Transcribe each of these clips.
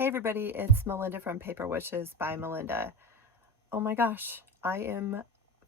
Hey everybody, it's Melinda from Paper Wishes by Melinda. Oh my gosh, I am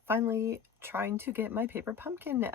finally trying to get my paper pumpkin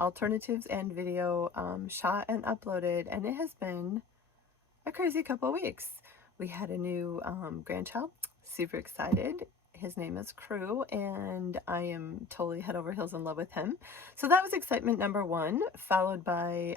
alternatives and video shot and uploaded, and it has been a crazy couple of weeks. We had a new grandchild, super excited. His name is Crew, and I am totally head over heels in love with him. So that was excitement number one, followed by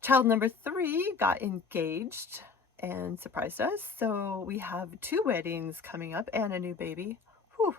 child number 3 got engaged and surprised us. So we have 2 weddings coming up and a new baby. Whew,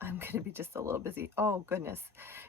I'm going to be just a little busy. Oh goodness.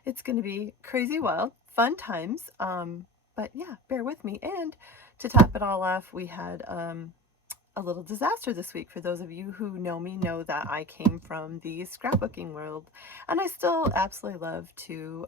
It's going to be crazy wild, fun times. But yeah, bear with me. And to top it all off, we had a little disaster this week. For those of you who know me know that I came from the scrapbooking world, and I still absolutely love to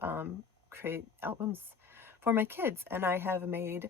create albums for my kids, and I have made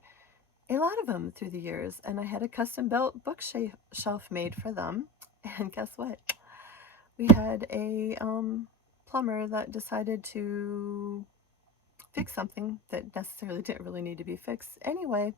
a lot of them through the years, and I had a custom built bookshelf made for them. And guess what? We had a plumber that decided to fix something that necessarily didn't really need to be fixed. Anyway,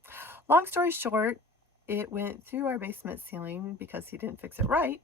long story short, it went through our basement ceiling because he didn't fix it right,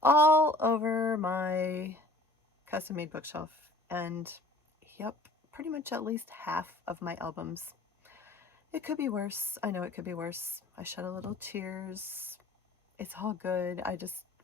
all over my custom made bookshelf. And yep, pretty much at least half of my albums. It could be worse. I know it could be worse. I shed a little tears. It's all good.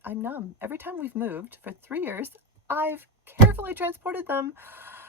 I'm numb. Every time we've moved for 3 years, I've carefully transported them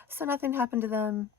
so nothing happened to them.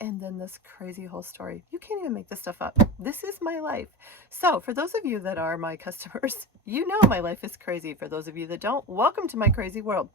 And then this crazy whole story. You can't even make this stuff up. This is my life. So for those of you that are my customers, you know my life is crazy. For those of you that don't, welcome to my crazy world.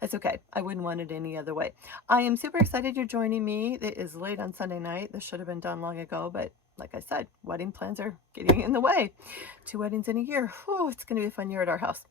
That's okay. I wouldn't want it any other way. I am super excited you're joining me. It is late on Sunday night. This should have been done long ago, but like I said, wedding plans are getting in the way. 2 weddings in a year. Whew, it's going to be a fun year at our house.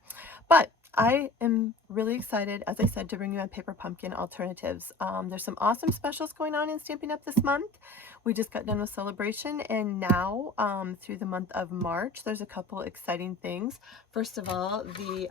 But I am really excited, as I said, to bring you my paper pumpkin alternatives. There's some awesome specials going on in Stampin' Up! This month. We just got done with celebration, and now through the month of March, there's a couple exciting things. First of all, the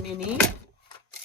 mini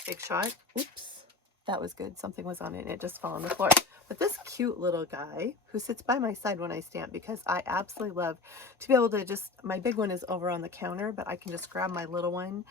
Big Shot. Oops, that was good. Something was on it and it just fell on the floor. But this cute little guy who sits by my side when I stamp, because I absolutely love to be able to just, my big one is over on the counter, but I can just grab my little one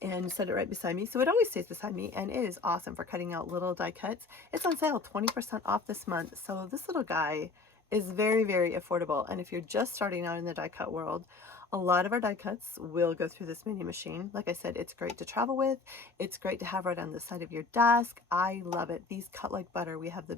and set it right beside me. So it always stays beside me, and it is awesome for cutting out little die cuts. It's on sale, 20% off this month. So this little guy is very, very affordable. And if you're just starting out in the die cut world, a lot of our die cuts will go through this mini machine. Like I said, it's great to travel with. It's great to have right on the side of your desk. I love it. These cut like butter. We have the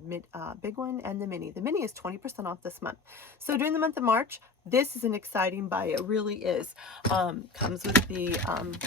big one and the mini. The mini is 20% off this month. So during the month of March, this is an exciting buy. It really is. Comes with the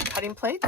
cutting plates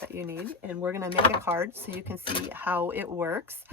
that you need, and we're going to make a card so you can see how it works.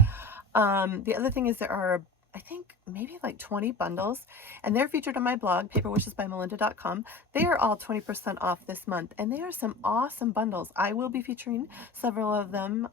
The other thing is there are, I think, maybe like 20 bundles, and they're featured on my blog, paperwishesbymelinda.com. They are all 20% off this month, and they are some awesome bundles. I will be featuring several of them,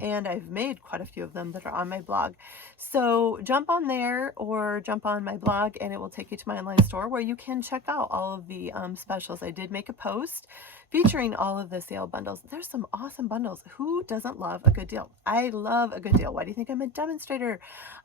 and I've made quite a few of them that are on my blog. So jump on there or jump on my blog, and it will take you to my online store where you can check out all of the specials. I did make a post featuring all of the sale bundles. There's some awesome bundles. Who doesn't love a good deal? I love a good deal. Why do you think I'm a demonstrator?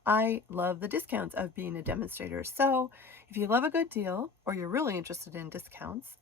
I love the discounts of being a demonstrator. So if you love a good deal or you're really interested in discounts,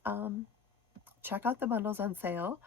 check out the bundles on sale.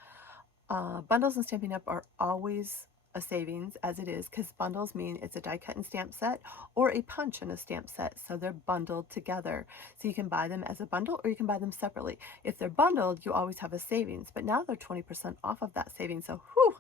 Bundles and Stampin' Up! Are always a savings as it is, because bundles mean it's a die cut and stamp set or a punch and a stamp set, so they're bundled together. So you can buy them as a bundle or you can buy them separately. If they're bundled, you always have a savings, but now they're 20% off of that savings. So whew,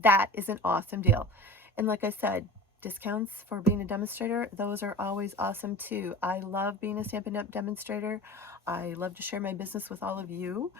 that is an awesome deal. And like I said, discounts for being a demonstrator, those are always awesome too. I love being a Stampin' Up! Demonstrator. I love to share my business with all of you.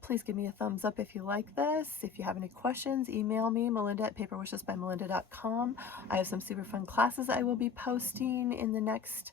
Please give me a thumbs up if you like this. If you have any questions, email me, melinda@paperwishesbymelinda.com. I have some super fun classes I will be posting in the next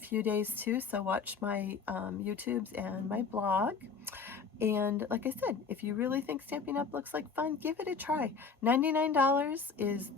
few days too, so watch my YouTubes and my blog. And like I said, if you really think Stampin' Up! Looks like fun, give it a try. $99 is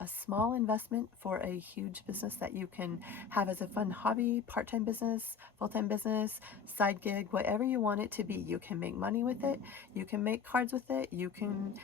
a small investment for a huge business that you can have as a fun hobby, part-time business, full-time business, side gig, whatever you want it to be. You can make money with it. You can make cards with it. You can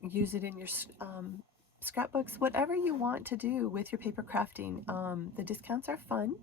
use it in your scrapbooks, whatever you want to do with your paper crafting. The discounts are fun.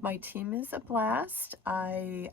My team is a blast. I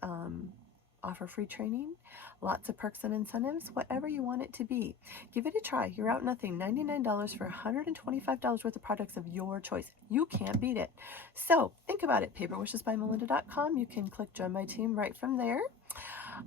offer free training, lots of perks and incentives, whatever you want it to be. Give it a try. You're out nothing. $99 for $125 worth of products of your choice. You can't beat it. So think about it. paperwishesbymelinda.com. You can click join my team right from there.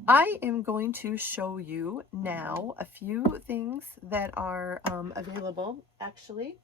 I am going to show you now a few things that are available. Actually,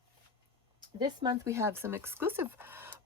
this month we have some exclusive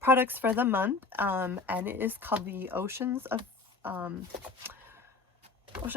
products for the month, and it is called the Oceans of I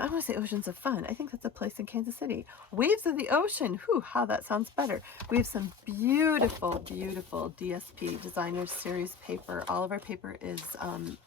want to say Oceans of Fun. I think that's a place in Kansas City. Waves of the Ocean. Whew, how that sounds better. We have some beautiful, beautiful DSP Designer Series paper. All of our paper is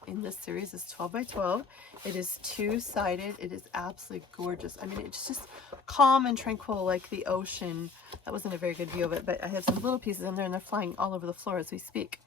in this series is 12 by 12. It is two-sided. It is absolutely gorgeous. I mean, it's just calm and tranquil like the ocean. That wasn't a very good view of it, but I have some little pieces in there and they're flying all over the floor as we speak.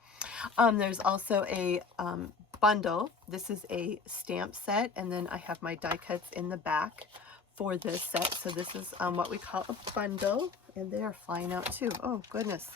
There's also a bundle. This is a stamp set, and then I have my die cuts in the back for this set. So this is what we call a bundle, and they are flying out too. Oh goodness.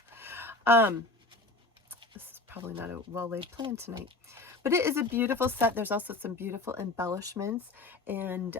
This is probably not a well-laid plan tonight. But it is a beautiful set. There's also some beautiful embellishments, and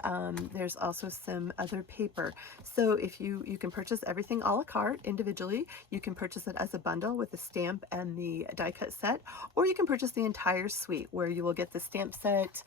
there's also some other paper. So if you can purchase everything a la carte individually, you can purchase it as a bundle with the stamp and the die cut set, or you can purchase the entire suite where you will get the stamp set,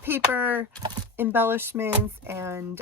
paper, embellishments, and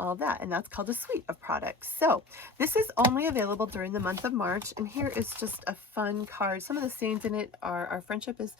all that, and that's called a suite of products. So this is only available during the month of March, and here is just a fun card. Some of the sayings in it are, our friendship is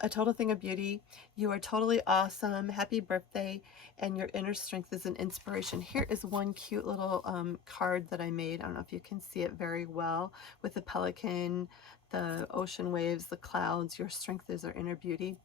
a total thing of beauty, you are totally awesome, happy birthday, and your inner strength is an inspiration. Here is one cute little card that I made. I don't know if you can see it very well, with the pelican, the ocean waves, the clouds. Your strength is our inner beauty.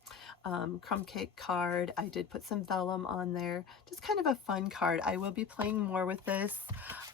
Crumb cake card. I did put some vellum on there. Just kind of a fun card. I will be playing more with this.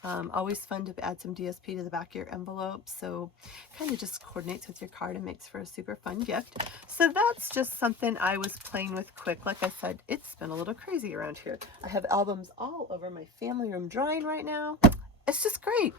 Always fun to add some DSP to the back of your envelope. So kind of just coordinates with your card and makes for a super fun gift. So that's just something I was playing with quick. Like I said, it's been a little crazy around here. I have albums all over my family room drying right now. It's just great.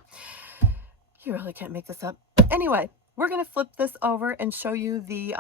You really can't make this up. Anyway, we're going to flip this over and show you the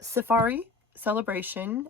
Safari Celebration.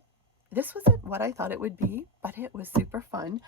This wasn't what I thought it would be, but it was super fun.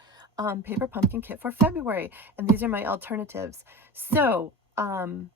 Paper pumpkin kit for February, and these are my alternatives. So I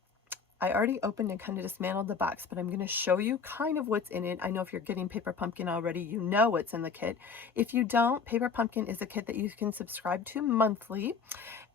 already opened and kind of dismantled the box, but I'm going to show you kind of what's in it. I know if you're getting Paper Pumpkin already, you know what's in the kit. If you don't, Paper Pumpkin is a kit that you can subscribe to monthly,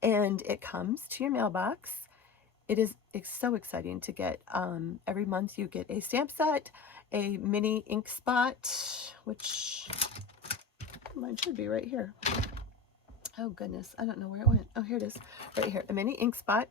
and it comes to your mailbox. It's so exciting to get. Every month you get a stamp set, a mini ink spot, which mine should be right here. Oh goodness, I don't know where it went. Oh, here it is, right here, a mini ink spot.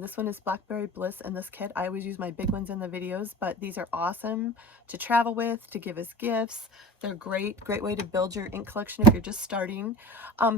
This one is Blackberry Bliss in this kit. I always use my big ones in the videos, but these are awesome to travel with, to give as gifts. They're great way to build your ink collection if you're just starting.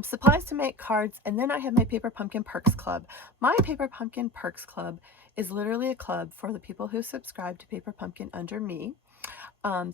Supplies to make cards, and then I have my Paper Pumpkin Perks Club. My Paper Pumpkin Perks Club is literally a club for the people who subscribe to Paper Pumpkin under me.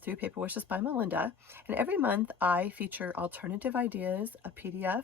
Through Paper Wishes by Melinda, and every month I feature alternative ideas, a PDF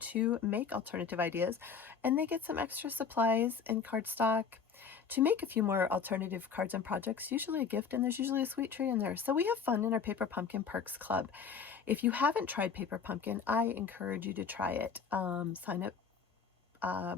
to make alternative ideas, and they get some extra supplies and cardstock to make a few more alternative cards and projects, usually a gift, and there's usually a sweet treat in there. So we have fun in our Paper Pumpkin Perks Club. If you haven't tried Paper Pumpkin, I encourage you to try it. Sign up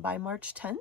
by March 10th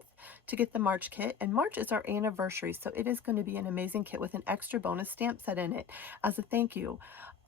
to get the March kit, and March is our anniversary, so it is going to be an amazing kit with an extra bonus stamp set in it as a thank you.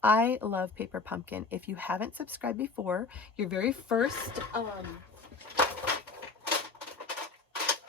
I love Paper Pumpkin. If you haven't subscribed before, your very first oh,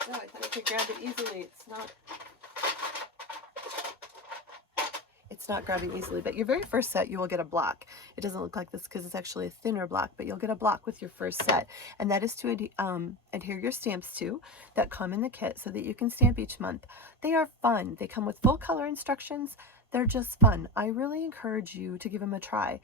I thought I could grab it easily. It's not grabbing easily, but your very first set you will get a block. It doesn't look like this because it's actually a thinner block, but you'll get a block with your first set, and that is to adhere your stamps to that come in the kit so that you can stamp each month. They are fun. They come with full color instructions. They're just fun. I really encourage you to give them a try.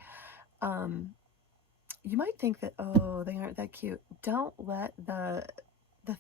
You might think that, oh, they aren't that cute. Don't let the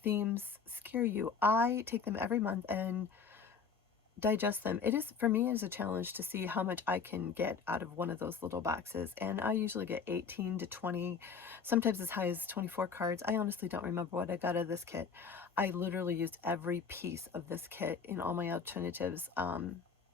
themes scare you. I take them every month and digest them. It is, for me, is a challenge to see how much I can get out of one of those little boxes. And I usually get 18 to 20, sometimes as high as 24 cards. I honestly don't remember what I got out of this kit. I literally used every piece of this kit in all my alternatives.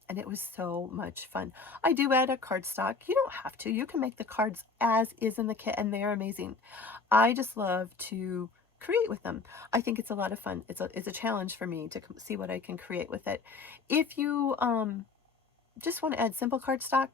And it was so much fun. I do add a cardstock. You don't have to. You can make the cards as is in the kit, and they're amazing. I just love to create with them. I think it's a lot of fun. It's a challenge for me to see what I can create with it. If you just want to add simple cardstock,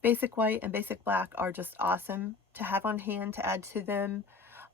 basic white and basic black are just awesome to have on hand to add to them.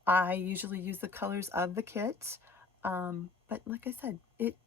I usually use the colors of the kit. But like I said,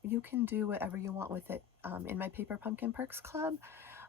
you can do whatever you want with it. In my Paper Pumpkin Perks Club,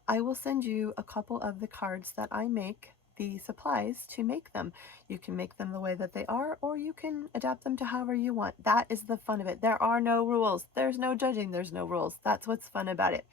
I will send you a couple of the cards that I make, the supplies to make them. You can make them the way that they are, or you can adapt them to however you want. That is the fun of it. There are no rules. There's no judging. There's no rules. That's what's fun about it.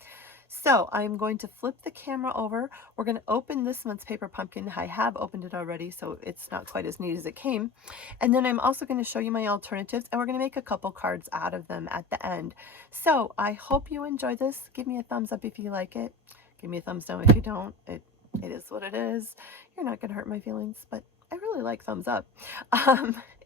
So I'm going to flip the camera over. We're going to open this month's Paper Pumpkin. I have opened it already, so it's not quite as neat as it came. And then I'm also going to show you my alternatives, and we're going to make a couple cards out of them at the end. So I hope you enjoy this. Give me a thumbs up if you like it. Give me a thumbs down if you don't. It is what it is. You're not going to hurt my feelings, but I really like thumbs up.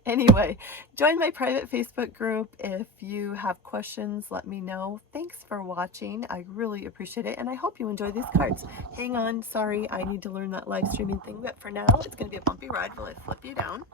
Anyway, join my private Facebook group. If you have questions, let me know. Thanks for watching. I really appreciate it, and I hope you enjoy these cards. Hang on. Sorry, I need to learn that live streaming thing, but for now, it's going to be a bumpy ride while I flip you down.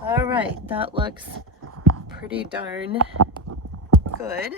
All right, that looks pretty darn good.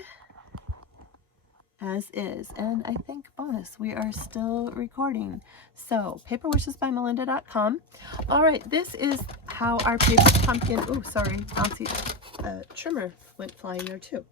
As is, and I think bonus, we are still recording. So paperwishesbymelinda.com. All right, this is how our paper pumpkin, oh sorry, bouncy trimmer went flying there too.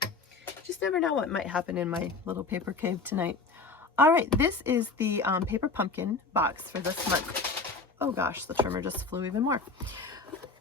Just never know what might happen in my little paper cave tonight. All right, this is the paper pumpkin box for this month. Oh gosh, the trimmer just flew even more.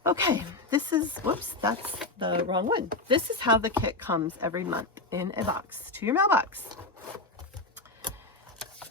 Okay, this is, whoops, that's the wrong one. This is how the kit comes every month in a box to your mailbox.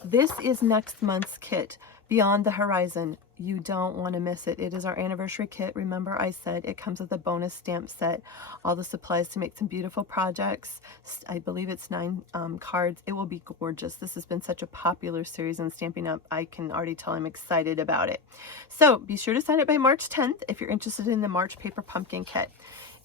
This is next month's kit, Beyond the Horizon. You don't want to miss it. It is our anniversary kit. Remember I said it comes with a bonus stamp set, all the supplies to make some beautiful projects. I believe it's 9 cards. It will be gorgeous. This has been such a popular series in Stampin' Up! I can already tell I'm excited about it. So be sure to sign up by March 10th if you're interested in the March Paper Pumpkin kit.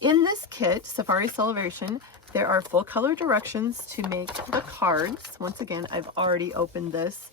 In this kit, Safari Celebration, there are full color directions to make the cards. Once again, I've already opened this.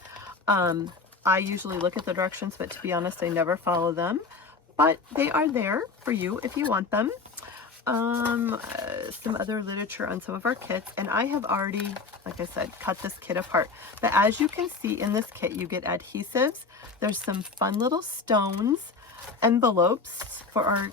I usually look at the directions, but to be honest, I never follow them. But they are there for you if you want them. Some other literature on some of our kits, and I have already, like I said, cut this kit apart. But as you can see in this kit, you get adhesives. There's some fun little stones, envelopes for our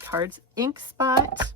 cards, ink spot,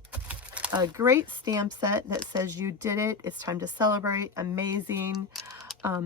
a great stamp set that says you did it, it's time to celebrate, amazing,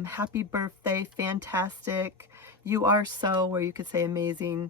happy birthday, fantastic, you are so, where you could say amazing,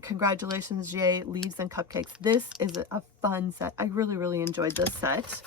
congratulations, yay, leaves and cupcakes. This is a fun set. I really, really enjoyed this set.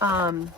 And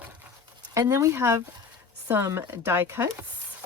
then we have some die cuts,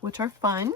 which are fun.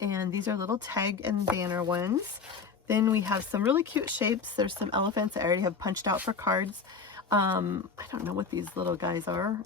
And these are little tag and banner ones. Then we have some really cute shapes. There's some elephants I already have punched out for cards. I don't know what these little guys are.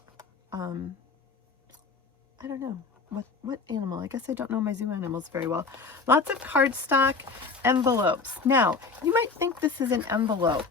I don't know. What animal? I guess I don't know my zoo animals very well. Lots of cardstock, envelopes. Now, you might think this is an envelope.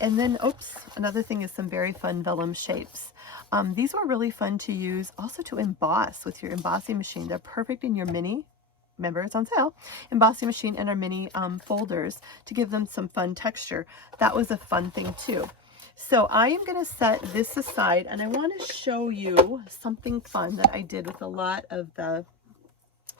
And then, oops, another thing is some very fun vellum shapes. These were really fun to use, also to emboss with your embossing machine. They're perfect in your mini, remember it's on sale, embossing machine and our mini folders to give them some fun texture. That was a fun thing too. So I am going to set this aside, and I want to show you something fun that I did with a lot of the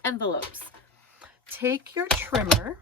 envelopes. Take your trimmer,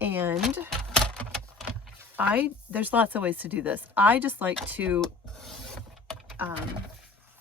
and there's lots of ways to do this. I just like to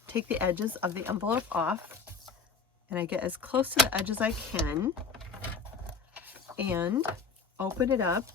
take the edges of the envelope off, and I get as close to the edge as I can, and open it up.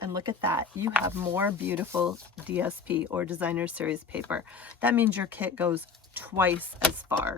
And look at that, you have more beautiful DSP or designer series paper. That means your kit goes twice as far.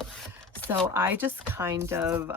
So I just kind of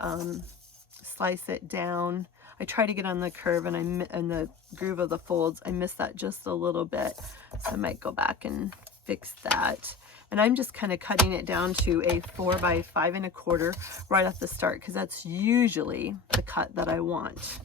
slice it down. I try to get on the curve and in the groove of the folds. I missed that just a little bit. So I might go back and fix that. And I'm just kind of cutting it down to a 4 by 5 1/4 right off the start, because that's usually the cut that I want.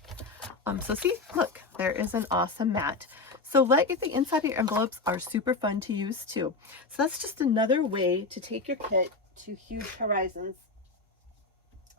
So see, look, there is an awesome mat. So the inside of your envelopes are super fun to use too. So that's just another way to take your kit to huge horizons.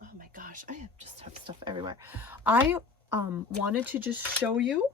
Oh my gosh, I just have stuff everywhere. I wanted to just show you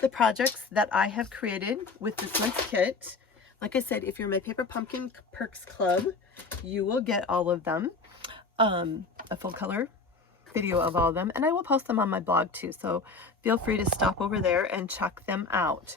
the projects that I have created with this month's kit. Like I said, if you're my Paper Pumpkin Perks Club, you will get all of them, a full color video of all of them, and I will post them on my blog too, so feel free to stop over there and check them out.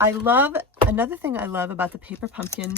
Another thing I love about the Paper Pumpkin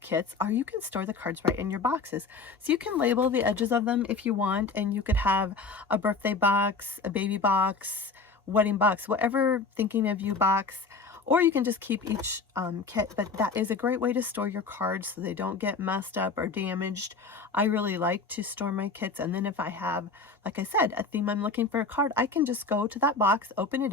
kits are you can store the cards right in your boxes. So you can label the edges of them if you want, and you could have a birthday box, a baby box, wedding box, whatever thinking of you box, or you can just keep each kit. But that is a great way to store your cards so they don't get messed up or damaged. I really like to store my kits, and then if I have, like I said, a theme I'm looking for a card, I can just go to that box, open it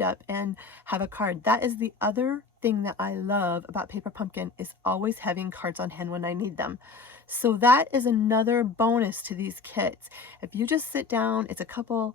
up, and have a card. That is the other thing that I love about Paper Pumpkin, is always having cards on hand when I need them. So that is another bonus to these kits. If you just sit down, it's a couple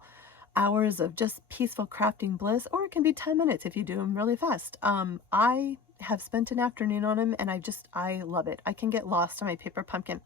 hours of just peaceful crafting bliss, or it can be 10 minutes if you do them really fast. I have spent an afternoon on them, and I love it. I can get lost on my Paper Pumpkin.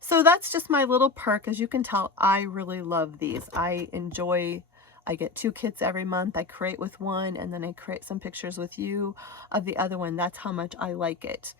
So that's just my little perk. As you can tell, I really love these. I get 2 kits every month. I create with one, and then I create some pictures with you of the other one. That's how much I like it.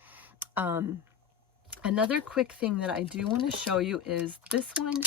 Another quick thing that I do want to show you is this one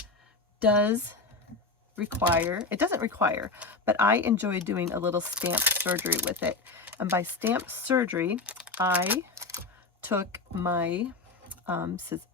doesn't require, but I enjoy doing a little stamp surgery with it. And by stamp surgery, I took my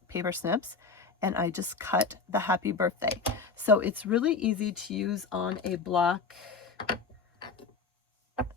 paper snips and I just cut the happy birthday. So it's really easy to use on a block.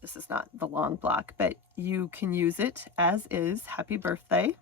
This is not the long block, but you can use it as is, happy birthday,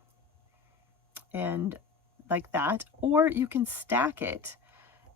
and like that, or you can stack it,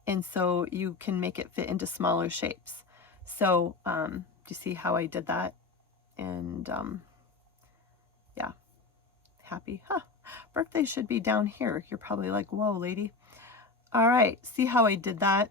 and so you can make it fit into smaller shapes. So do you see how I did that? And yeah, happy birthday should be down here. You're probably like, whoa, lady. All right, see how I did that?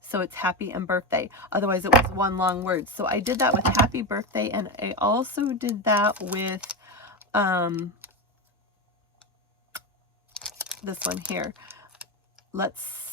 So it's happy and birthday. Otherwise it was one long word. So I did that with happy birthday, and I also did that with this one here. Let's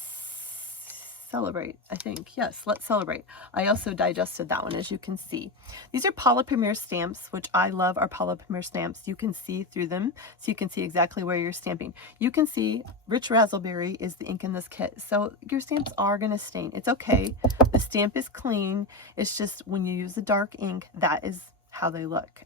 celebrate, I think. Yes, let's celebrate. I also digested that one, as you can see. These are Paula Premier stamps, which I love our Paula Premier stamps. You can see through them, so you can see exactly where you're stamping. You can see Rich Razzleberry is the ink in this kit, so your stamps are going to stain. It's okay. The stamp is clean. It's just when you use the dark ink, that is how they look.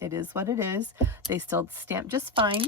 It is what it is. They still stamp just fine,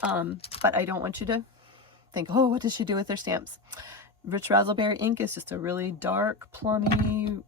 but I don't want you to think, oh, what does she do with her stamps? Rich Razzleberry ink is just a really dark, plummy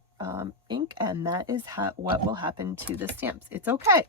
ink, and that is what will happen to the stamps. It's okay.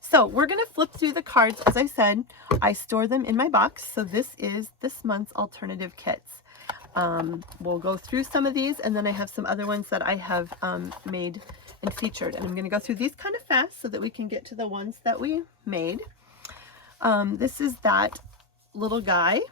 So we're going to flip through the cards. As I said, I store them in my box, so this is this month's alternative kits. We'll go through some of these, and then I have some other ones that I have made and featured, and I'm going to go through these kind of fast so that we can get to the ones that we made. This is that little guy,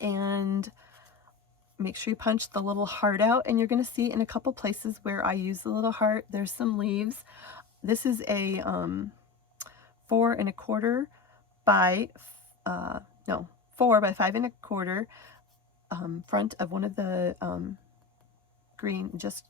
and make sure you punch the little heart out, and you're going to see in a couple places where I use the little heart, there's some leaves. This is a 4 1/4 by 4 by 5 1/4 front of one of the green, just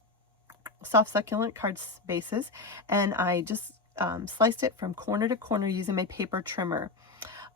soft succulent card bases, and I just sliced it from corner to corner using my paper trimmer,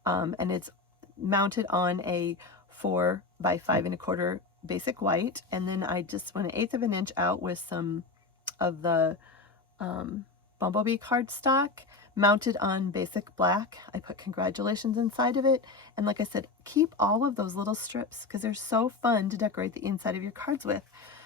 and it's mounted on a 4 by 5 1/4 basic white, and then I just went 1/8 of an inch out with some of the Bumblebee cardstock mounted on basic black. I put congratulations inside of it, and like I said, keep all of those little strips because they're so fun to decorate the inside of your cards with.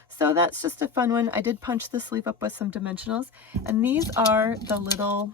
So that's just a fun one. I did punch the sleeve up with some dimensionals, and these are the little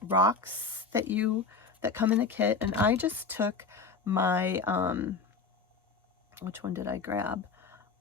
rocks that come in the kit, and I just took my which one did I grab?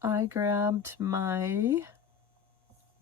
I grabbed my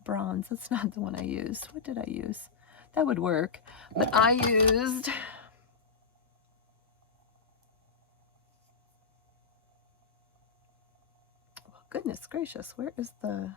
bronze. That's not the one I used. What did I use? That would work. But I used... Oh, goodness gracious, where is the...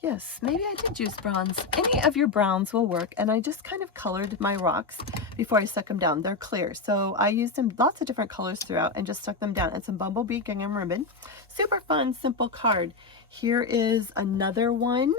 Yes, maybe I did use bronze. Any of your browns will work, and I just kind of colored my rocks before I stuck them down. They're clear, so I used them lots of different colors throughout and just stuck them down. And some Bumblebee gingham ribbon. Super fun, simple card. Here is another one,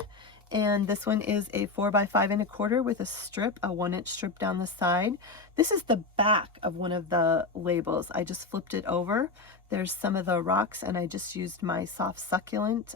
and this one is a 4x5 1/4 with a strip, a 1-inch strip down the side. This is the back of one of the labels. I just flipped it over. There's some of the rocks, and I just used my soft succulent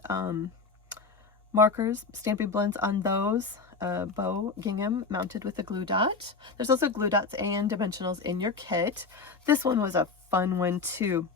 markers, Stampin' Blends on those, bow gingham mounted with a glue dot. There's also glue dots and dimensionals in your kit. This one was a fun one too.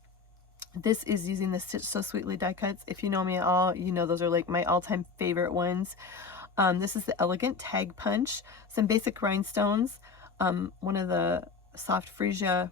This is using the Stitch So Sweetly die cuts. If you know me at all, you know those are like my all-time favorite ones. This is the Elegant Tag Punch, some basic rhinestones, one of the soft freesia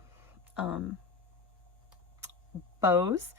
bows,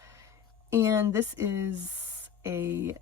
and this is a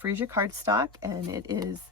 freesia cardstock, and it is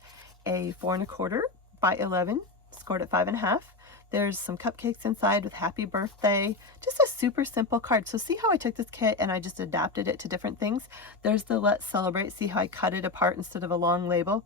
a 4 1/4 by 11, scored at 5.5. There's some cupcakes inside with happy birthday. Just a super simple card. So see how I took this kit and I just adapted it to different things. There's the Let's Celebrate. See how I cut it apart instead of a long label.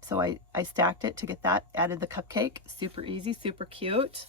So I stacked it to get that. Added the cupcake. Super easy, super cute.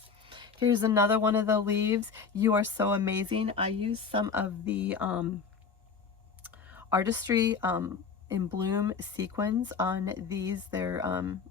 Here's another one of the leaves. You Are So Amazing. I used some of the Artistry in Bloom sequins on these. They're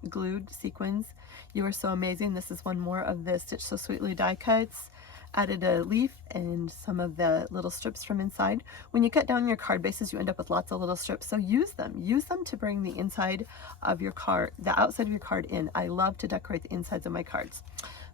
glued sequins. You Are So Amazing. This is one more of the Stitch So Sweetly die cuts. Added a leaf and some of the little strips from inside. When you cut down your card bases, you end up with lots of little strips, so use them. Use them to bring the inside of your card, the outside of your card in. I love to decorate the insides of my cards.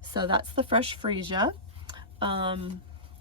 So that's the Fresh Freesia.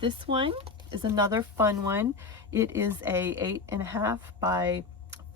This one is another fun one. It is a 8.5 by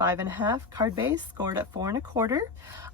5.5 card base, scored at 4 1/4.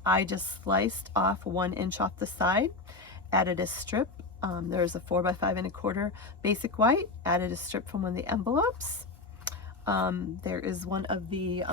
I just sliced off 1 inch off the side, added a strip. There's a 4 by 5 1/4 basic white, added a strip from one of the envelopes. There is one of the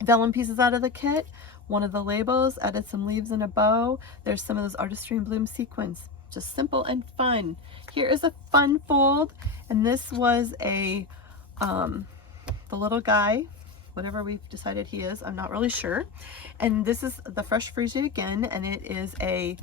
vellum pieces out of the kit, one of the labels, added some leaves and a bow. There's some of those Artistry in Bloom sequins. Just simple and fun. Here is a fun fold, and this was a the little guy, whatever we've decided he is, I'm not really sure. And this is the Fresh Freesia again, and it is a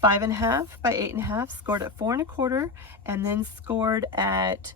5.5 by 8.5, scored at 4 1/4, and then scored at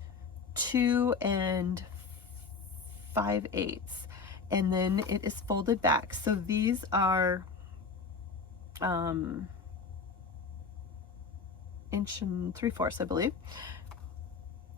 2 5/8, and then it is folded back. So these are 1 3/4, I believe.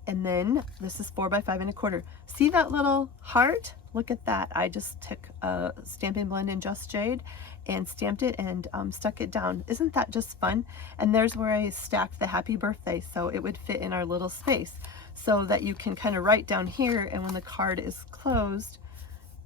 And then this is 4 by 5 1/4. See that little heart? Look at that. I just took a Stampin' Blend in Just Jade and stamped it and stuck it down. Isn't that just fun? And there's where I stacked the happy birthday so it would fit in our little space, so that you can kind of write down here, and when the card is closed,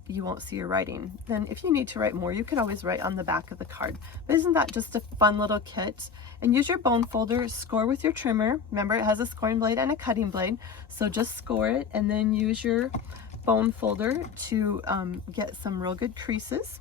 you won't see your writing. Then if you need to write more, you could always write on the back of the card. But isn't that just a fun little kit? And use your bone folder, score with your trimmer. Remember, it has a scoring blade and a cutting blade, so just score it and then use your bone folder to get some real good creases.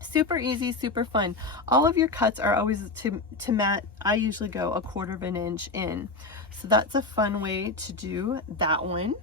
Super easy, super fun. All of your cuts are always to mat. I usually go 1/4 inch in. So that's a fun way to do that one.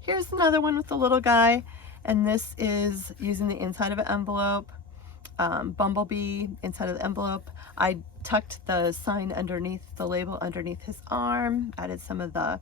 Here's another one with the little guy, and this is using the inside of an envelope, Bumblebee inside of the envelope. I tucked the sign underneath the label underneath his arm, added some of the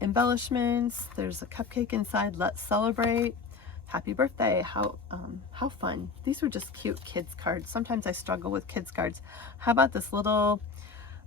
embellishments. There's a cupcake inside, Let's Celebrate, happy birthday. How fun. These were just cute kids cards. Sometimes I struggle with kids cards. How about this little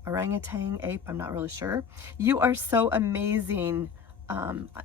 orangutan ape? I'm not really sure. You Are So Amazing.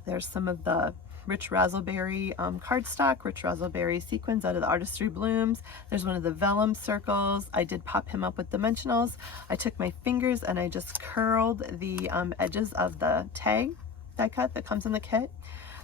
There's some of the Rich Razzleberry cardstock, Rich Razzleberry sequins out of the Artistry Blooms. There's one of the vellum circles. I did pop him up with dimensionals. I took my fingers and I just curled the edges of the tag die cut that comes in the kit.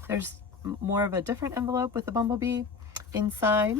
There's more of a different envelope with the Bumblebee inside.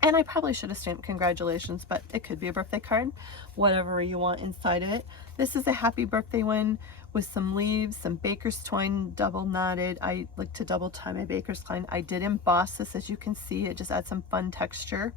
And I probably should have stamped congratulations, but it could be a birthday card, whatever you want inside of it. This is a happy birthday one with some leaves, some baker's twine double knotted. I like to double tie my baker's twine. I did emboss this, as you can see. It just adds some fun texture.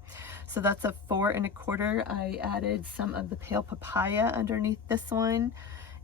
So that's a 4 1/4. I added some of the pale papaya underneath this one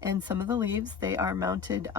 and some of the leaves. They are mounted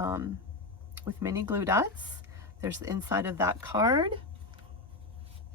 with mini glue dots. There's the inside of that card.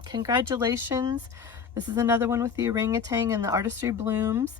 Congratulations. This is another one with the orangutan and the artistry blooms.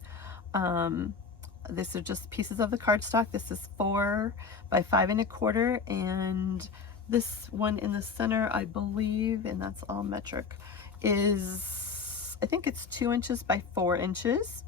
This are just pieces of the cardstock. This is 4 by 5 1/4, and this one in the center, I believe, and that's all metric, is, I think it's 2 inches by 4 inches.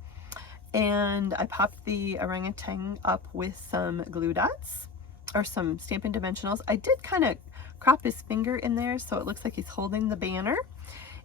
And I popped the orangutan up with some glue dots, or some Stampin' Dimensionals. I did kind of crop his finger in there so it looks like he's holding the banner.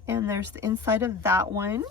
And there's the inside of that one.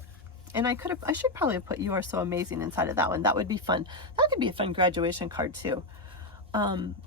And I should probably have put "You Are So Amazing" inside of that one. That would be fun. That could be a fun graduation card too.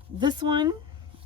This one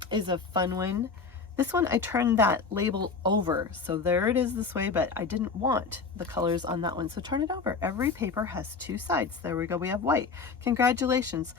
is a fun one. This one, I turned that label over. So there it is this way, but I didn't want the colors on that one. So turn it over. Every paper has 2 sides. There we go. We have white. Congratulations.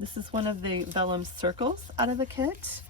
This is one of the vellum circles out of the kit.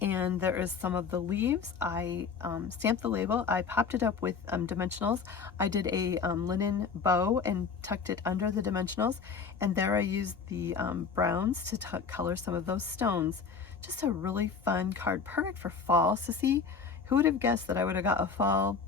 And there is some of the leaves. I stamped the label. I popped it up with dimensionals. I did a linen bow and tucked it under the dimensionals. And there I used the browns to color some of those stones. Just a really fun card, perfect for fall. Sissy, who would have guessed that I would have got a fall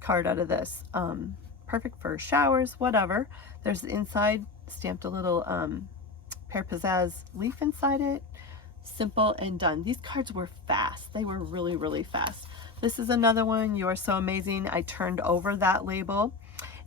card out of this? Perfect for showers, whatever. There's the inside, stamped a little Pear Pizzazz leaf inside it. Simple and done. These cards were fast. They were really, really fast. This is another one, "You Are So Amazing." I turned over that label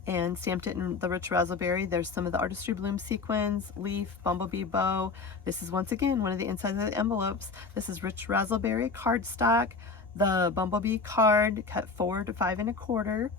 and stamped it in the Rich Razzleberry. There's some of the artistry bloom sequins, leaf, bumblebee bow. This is once again one of the insides of the envelopes. This is Rich Razzleberry cardstock. The bumblebee card cut 4 to 5 1/4.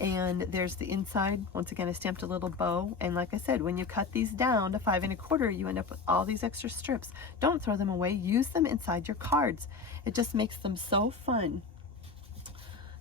And there's the inside. Once again, I stamped a little bow. And like I said, when you cut these down to 5 1/4, you end up with all these extra strips. Don't throw them away. Use them inside your cards. It just makes them so fun.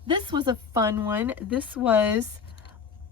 This was a fun one. This was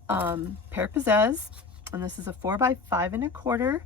Pear Pizzazz, and this is a 4 by 5 1/4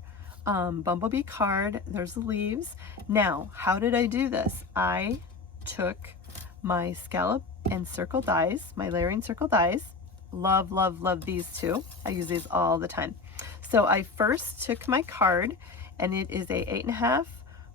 bumblebee card. There's the leaves. Now, how did I do this? I took my scallop and circle dies, my layering circle dies. Love, love, love these two. I use these all the time. So I first took my card, and it is a 8 1/2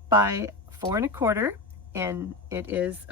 by 4 1/4, and it is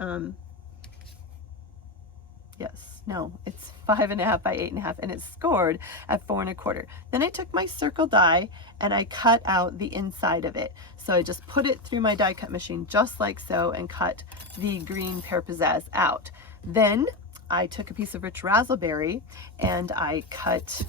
it's 5 1/2 by 8 1/2, and it's scored at 4 1/4. Then I took my circle die and I cut out the inside of it. So I just put it through my die cut machine just like so and cut the green Pear Pizzazz out. Then I took a piece of Rich Razzleberry and I cut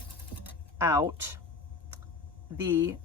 out the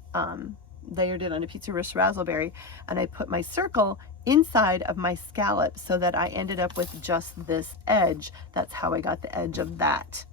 layered it on a piece of Rich Razzleberry, and I put my circle inside of my scallop so that I ended up with just this edge. That's how I got the edge of that.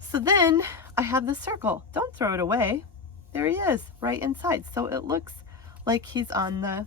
So then I have the circle. Don't throw it away. There he is right inside. So it looks like he's on the,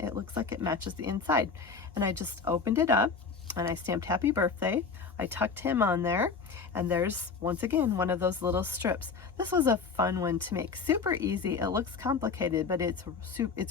it looks like it matches the inside. And I just opened it up and I stamped "Happy Birthday." I tucked him on there, and there's once again one of those little strips. This was a fun one to make. Super easy. It looks complicated, but it's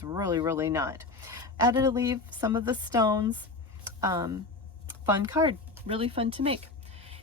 really, really not. Added a leaf, some of the stones. Fun card. Really fun to make.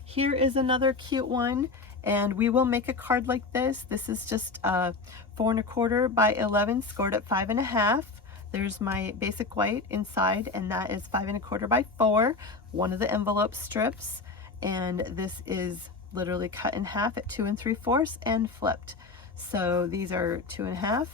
Here is another cute one, and we will make a card like this. This is just 4 1/4 by 11, scored at 5 1/2. There's my basic white inside, and that is 5 1/4 by 4, one of the envelope strips. And this is literally cut in half at 2 3/4 and flipped. So these are 2 1/2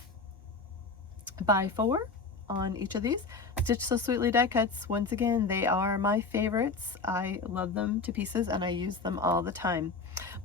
by 4 on each of these. Stitch So Sweetly die cuts. Once again, they are my favorites. I love them to pieces and I use them all the time.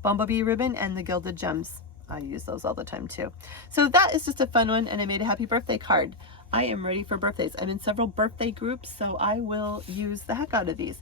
Bumblebee ribbon and the gilded gems. I use those all the time too. So that is just a fun one, and I made a happy birthday card. I am ready for birthdays. I'm in several birthday groups, so I will use the heck out of these.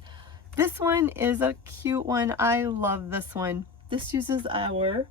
This one is a cute one. I love this one. This uses our,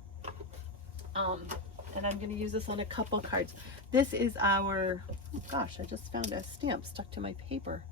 and I'm going to use this on a couple cards. This is our, oh gosh, I just found a stamp stuck to my paper.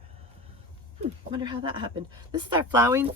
I wonder how that happened. This is our flowering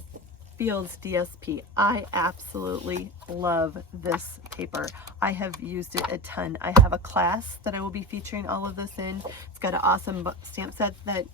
Fields DSP. I absolutely love this paper. I have used it a ton. I have a class that I will be featuring all of this in. It's got an awesome stamp set that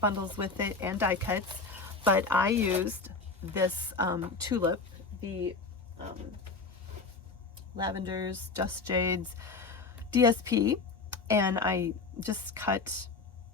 bundles with it and die cuts, but I used this tulip, the Lavenders, Just Jades DSP, and I just cut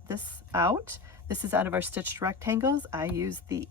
this out. This is out of our stitched rectangles. I used the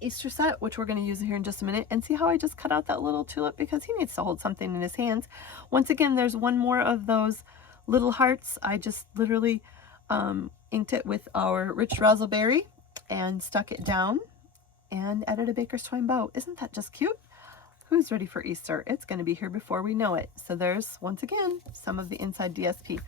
Easter set, which we're going to use here in just a minute, and see how I just cut out that little tulip because he needs to hold something in his hands. Once again, there's one more of those little hearts. I just literally inked it with our Rich Razzleberry and stuck it down and added a baker's twine bow. Isn't that just cute? Who's ready for Easter? It's going to be here before we know it. So there's, once again, some of the inside DSP.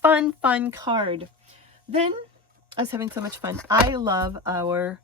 Fun, fun card. Then, I was having so much fun. I love our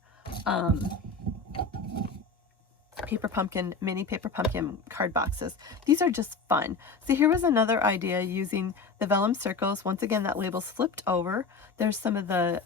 mini paper pumpkin card boxes. These are just fun. So here was another idea using the vellum circles. Once again, that label's flipped over. There's some of the,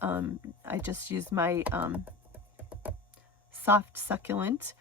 I just used my soft succulent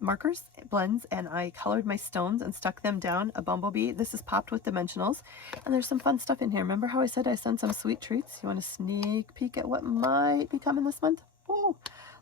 markers, blends, and I colored my stones and stuck them down a bumblebee. This is popped with dimensionals, and there's some fun stuff in here. Remember how I said I sent some sweet treats? You want a sneak peek at what might be coming this month? Oh,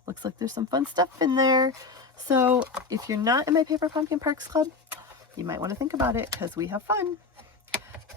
looks like there's some fun stuff in there. So if you're not in my Paper Pumpkin Perks Club, you might want to think about it because we have fun.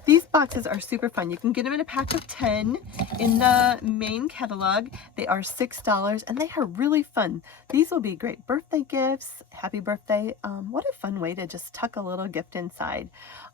These boxes are super fun. You can get them in a pack of 10 in the main catalog. They are $6 and they are really fun. These will be great birthday gifts. Happy birthday. What a fun way to just tuck a little gift inside.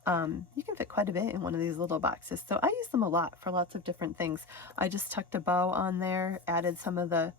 You can fit quite a bit in one of these little boxes. So I use them a lot for lots of different things. I just tucked a bow on there, added some of the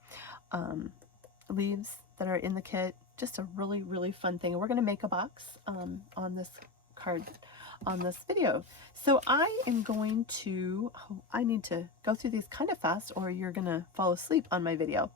leaves that are in the kit. Just a really, really fun thing. And we're going to make a box on this card on this video. So I am going to, I need to go through these kind of fast or you're gonna fall asleep on my video.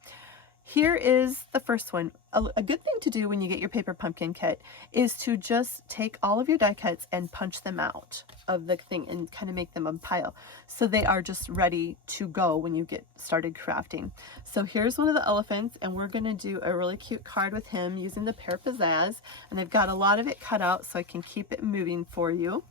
Here is the first one. A good thing to do when you get your Paper Pumpkin kit is to just take all of your die cuts and punch them out of the thing and kind of make them a pile so they are just ready to go when you get started crafting. So here's one of the elephants, and we're going to do a really cute card with him using the Pear Pizzazz, and I've got a lot of it cut out so I can keep it moving for you.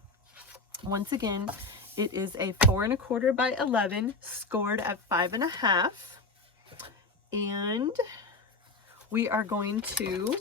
Once again, it is a 4 1/4 by 11 scored at 5 1/2. And we are going to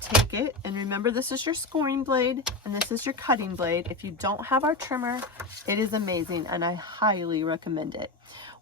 take it, and remember this is your scoring blade and this is your cutting blade. If you don't have our trimmer, it is amazing and I highly recommend it.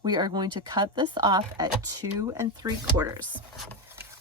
We are going to cut this off at 2 3/4.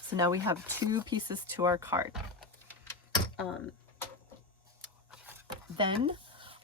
So now we have 2 pieces to our card. Then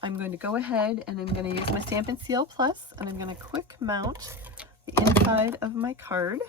I'm going to go ahead and I'm going to use my Stampin' Seal Plus, and I'm going to quick mount the inside of my card.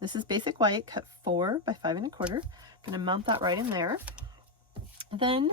This is basic white, cut 4 by 5 1/4. I'm going to mount that right in there. Then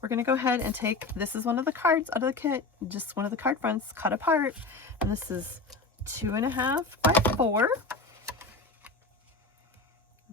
we're going to go ahead and take, this is one of the cards out of the kit, just one of the card fronts cut apart, and this is 2 1/2 by 4.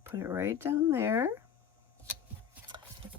Put it right down there.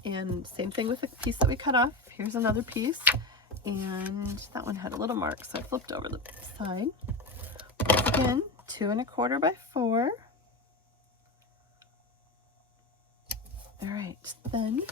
And same thing with the piece that we cut off. Here's another piece, and that one had a little mark, so I flipped over the side. Once again, 2 1/4 by 4. All right, then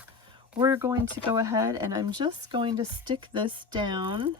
we're going to go ahead and I'm just going to stick this down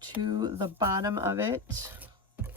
to the bottom of it.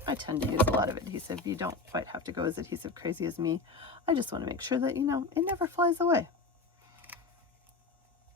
I tend to use a lot of adhesive. You don't quite have to go as adhesive crazy as me. I just want to make sure that, you know, it never flies away.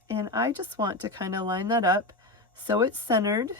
And I just want to kind of line that up so it's centered,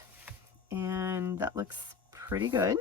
and that looks pretty good.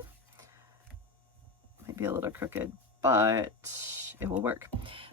Might be a little crooked, but it will work.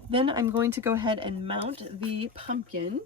Then I'm going to go ahead and mount the pumpkin.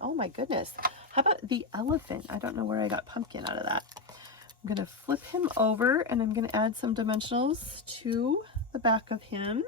Oh my goodness. How about the elephant? I don't know where I got pumpkin out of that. I'm going to flip him over, and I'm going to add some dimensionals to the back of him.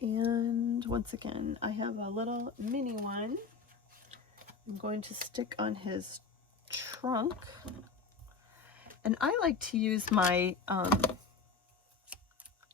And once again, I have a little mini one I'm going to stick on his trunk. And I like to use my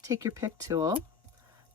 take your pick tool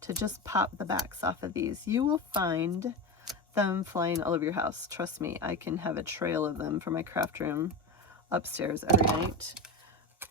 to just pop the backs off of these. You will find them flying all over your house. Trust me, I can have a trail of them for my craft room upstairs every night.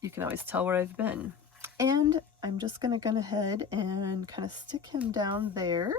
You can always tell where I've been. And I'm just going to go ahead and kind of stick him down there.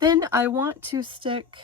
Then I want to stick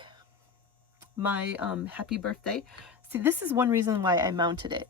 my happy birthday. See, this is one reason why I mounted it.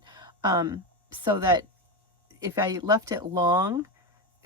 So that if I left it long,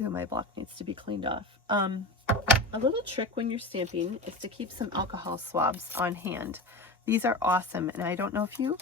ooh, my block needs to be cleaned off. A little trick when you're stamping is to keep some alcohol swabs on hand. These are awesome, and I don't know if you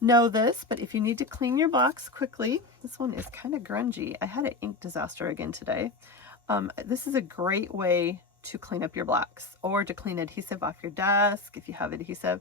know this, but if you need to clean your box quickly, this one is kind of grungy. I had an ink disaster again today. This is a great way to clean up your blocks, or to clean adhesive off your desk if you have adhesive.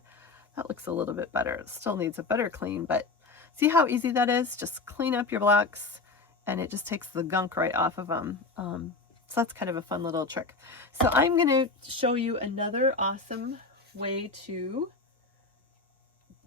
That looks a little bit better. It still needs a better clean, but see how easy that is? Just clean up your blocks and it just takes the gunk right off of them. So that's kind of a fun little trick. So I'm going to show you another awesome way to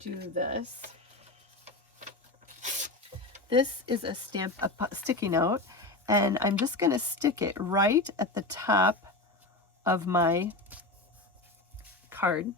do this. This is a sticky note, and I'm just going to stick it right at the top of my card,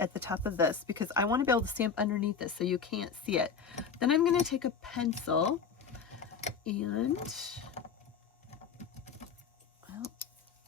at the top of this, because I want to be able to stamp underneath this so you can't see it. Then I'm going to take a pencil and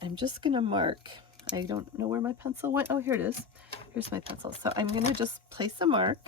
I'm just going to mark. I don't know where my pencil went. Oh, here it is. Here's my pencil. So I'm going to just place a mark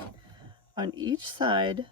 on each side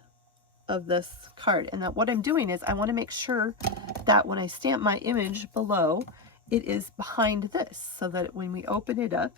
of this card. And that what I'm doing is I want to make sure that when I stamp my image below, it is behind this, so that when we open it up,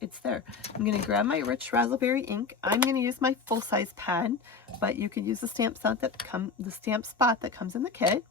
it's there. I'm going to grab my Rich Razzleberry ink. I'm going to use my full-size pad, but you can use the stamp spot that comes in the kit.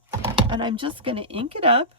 And I'm just going to ink it up.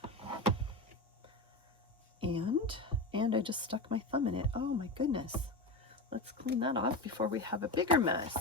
And I just stuck my thumb in it. Oh my goodness. Let's clean that off before we have a bigger mess.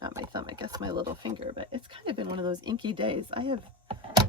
Not my thumb, I guess my little finger, but it's kind of been one of those inky days. And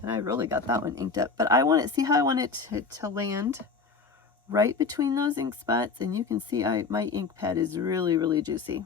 I really got that one inked up, but I want it, see how I want it to land right between those ink spots, and you can see my ink pad is really, really juicy.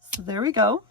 So there we go.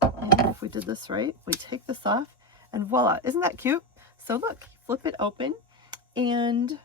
And if we did this right, we take this off, and voila, isn't that cute? So look, flip it open, and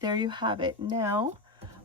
there you have it. Now,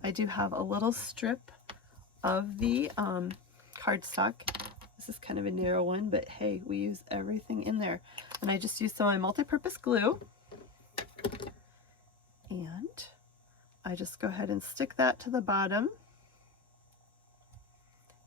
I do have a little strip of the cardstock. This is kind of a narrow one, but hey, we use everything in there. And I just used some of my multi-purpose glue. And I just go ahead and stick that to the bottom.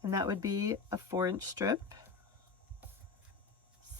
And that would be a 4-inch strip.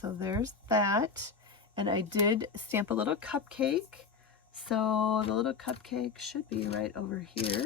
So there's that. And I did stamp a little cupcake. So the little cupcake should be right over here.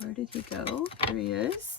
Where did he go? There he is.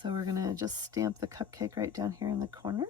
So we're going to just stamp the cupcake right down here in the corner,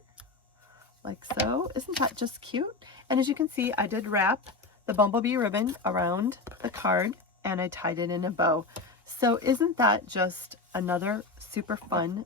like so. Isn't that just cute? And as you can see, I did wrap the bumblebee ribbon around the card, and I tied it in a bow. So isn't that just another super fun,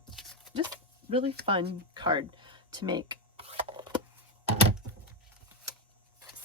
just really fun card to make?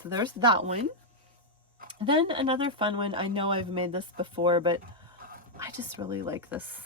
So there's that one. Then another fun one, I know I've made this before, but I just really like this.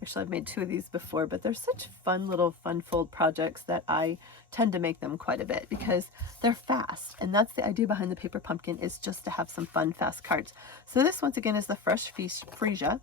Actually, I've made 2 of these before, but they're such fun little fun fold projects that I tend to make them quite a bit because they're fast. And that's the idea behind the paper pumpkin, is just to have some fun, fast cards. So this, once again, is the Fresh Freesia,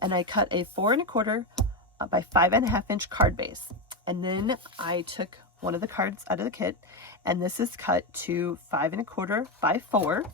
and I cut a 4 1/4 by 5 1/2 inch card base. And then I took one of the cards out of the kit, and this is cut to 5 1/4 by 4,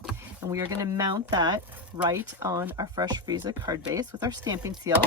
and we are going to mount that right on our Fresh Freesia card base with our stamping seal.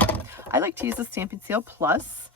I like to use the Stampin' Seal Plus.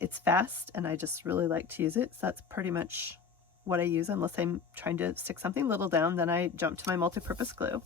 It's fast, and I just really like to use it, so that's pretty much what I use, unless I'm trying to stick something little down, then I jump to my multi-purpose glue.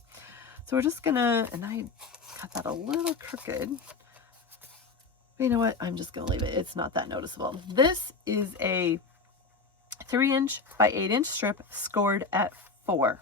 So we're just gonna, and I got that a little crooked. But you know what? I'm just going to leave it. It's not that noticeable. This is a 3-inch by 8-inch strip scored at 4.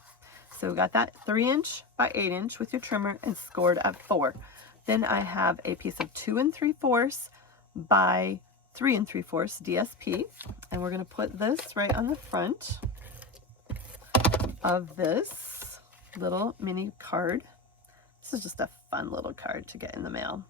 So we got that 3-inch by 8-inch with your trimmer and scored at 4. Then I have a piece of 2 3/4 by 3 3/4 DSP. And we're going to put this right on the front of this little mini card. This is just a fun little card to get in the mail.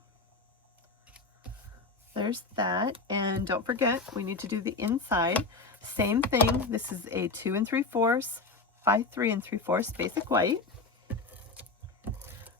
there's that. And don't forget, we need to do the inside. Same thing. This is a 2 3/4 by 3 3/4 basic white.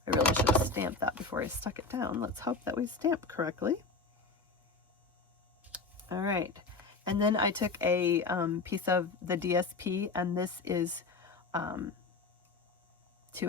I really should have stamped that before I stuck it down. Let's hope that we stamped correctly. All right. And then I took a piece of the DSP, and this is 2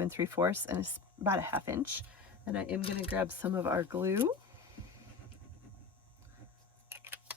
3/4, and it's about a 1/2 inch. And I am going to grab some of our glue,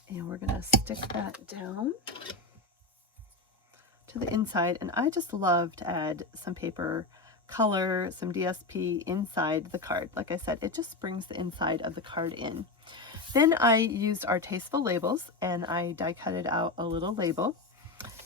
and we're going to stick that down to the inside. And I just love to add some paper color, some DSP inside the card. Like I said, it just brings the inside of the card in. Then I used our Tasteful Labels, and I die cutted out a little label.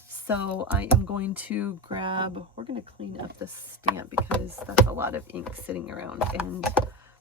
So I am going to grab, we're going to clean up the stamp because that's a lot of ink sitting around in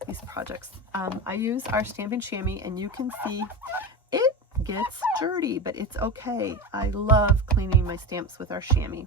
these projects. I use our Stampin' Chamois, and you can see it gets dirty, but it's okay. I love cleaning my stamps with our chamois.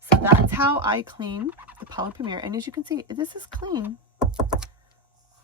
So that's how I clean the Poly Premier. And as you can see, this is clean.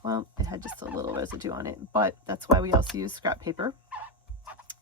Well, it had just a little residue on it, but that's why we also use scrap paper.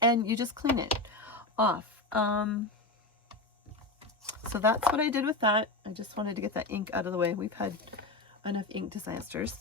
And you just clean it off. So that's what I did with that. I just wanted to get that ink out of the way. We've had enough ink disasters.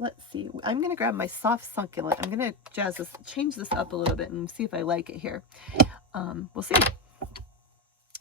Let's see. I'm going to grab my soft succulent. I'm going to change this up a little bit and see if I like it here. We'll see.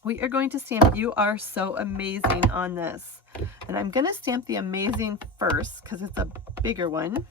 We are going to stamp You Are So Amazing on this. And I'm going to stamp the Amazing first because it's a bigger one.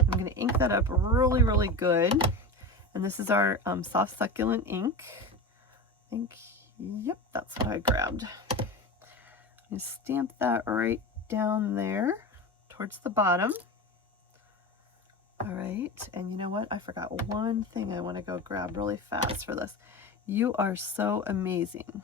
I'm going to ink that up really, really good. And this is our soft succulent ink. I think, yep, that's what I grabbed. I'm going to stamp that right down there towards the bottom. All right, and you know what? I forgot one thing I want to go grab really fast for this. You Are So Amazing.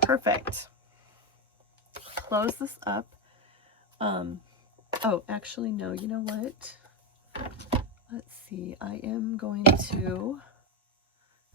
Perfect. Close this up. Oh, actually, no, you know what? Let's see. I am going to,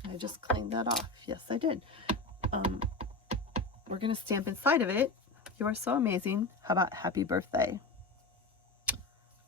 I just cleaned that off. Yes, I did. We're going to stamp inside of it. You Are So Amazing. How about Happy Birthday?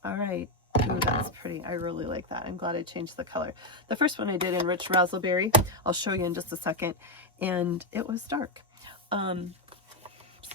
All right. Ooh, that's pretty. I really like that. I'm glad I changed the color. The first one I did in Rich Razzleberry, I'll show you in just a second, and it was dark. So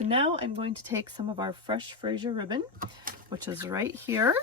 now I'm going to take some of our Fresh Fraser ribbon, which is right here.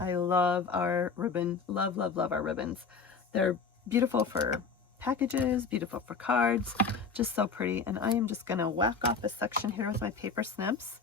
I love our ribbon. Love, love, love our ribbons. They're beautiful for packages, beautiful for cards, just so pretty. And I am just going to whack off a section here with my paper snips,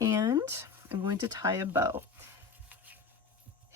and I'm going to tie a bow.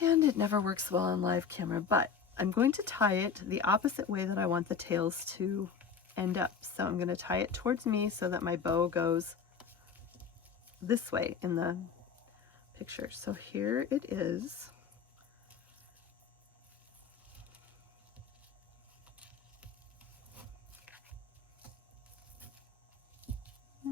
And it never works well on live camera, but I'm going to tie it the opposite way that I want the tails to end up. So I'm going to tie it towards me so that my bow goes this way in the picture. So here it is.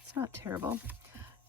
It's not terrible.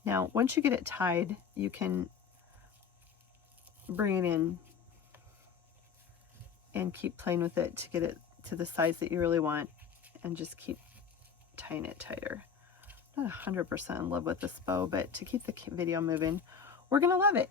Now, once you get it tied, you can bring it in and keep playing with it to get it to the size that you really want, and just keep tying it tighter. Not 100% in love with this bow, but to keep the video moving, we're gonna love it.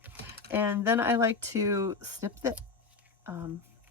And then I like to snip the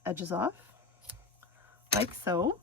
edges off like so,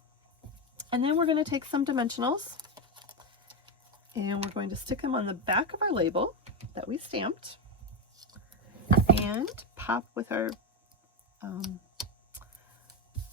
and then we're going to take some dimensionals and we're going to stick them on the back of our label that we stamped, and pop with our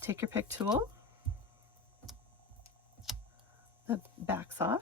take your pick tool the backs off.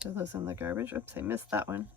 Throw those in the garbage. Oops, I missed that one.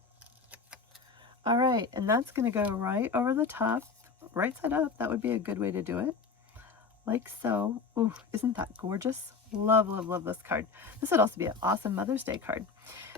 All right, and that's going to go right over the top, right side up. That would be a good way to do it, like so. Ooh, isn't that gorgeous? Love, love, love this card. This would also be an awesome Mother's Day card.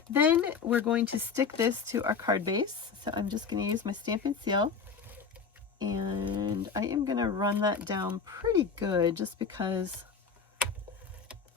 Then we're going to stick this to our card base. So I'm just going to use my Stampin' Seal, and I am going to run that down pretty good just because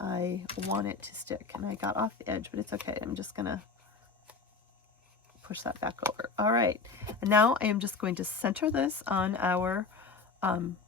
I want it to stick. And I got off the edge, but it's okay. I'm just going to push that back over. All right, and now I am just going to center this on our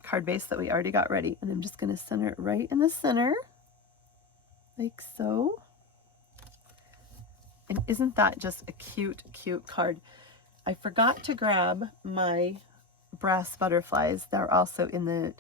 card base that we already got ready, and I'm just going to center it right in the center, like so. And isn't that just a cute, cute card? I forgot to grab my brass butterflies. They're also in the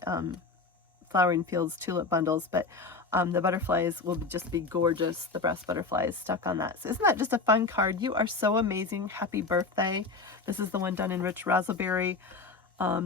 Flowering Fields tulip bundles, but the butterflies will just be gorgeous. The brass butterflies stuck on that. So isn't that just a fun card? You are so amazing. Happy birthday. This is the one done in Rich Razzleberry.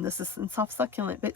This is in Soft Succulent, but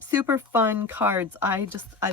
super fun cards. I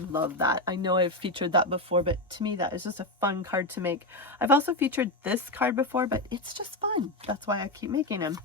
love that. I know I've featured that before, but to me that is just a fun card to make. I've also featured this card before, but it's just fun. That's why I keep making them.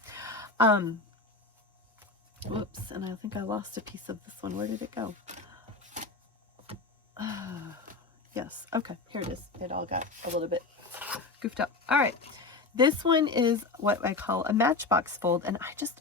Whoops, and I think I lost a piece of this one. Where did it go? Yes, okay, here it is. It all got a little bit goofed up. All right, this one is what I call a matchbox fold, and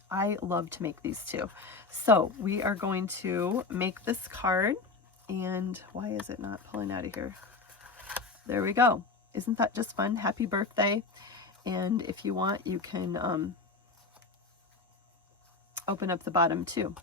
I love to make these too. So we are going to make this card, and why is it not pulling out of here? There we go. Isn't that just fun? Happy birthday. And if you want, you can open up the bottom too.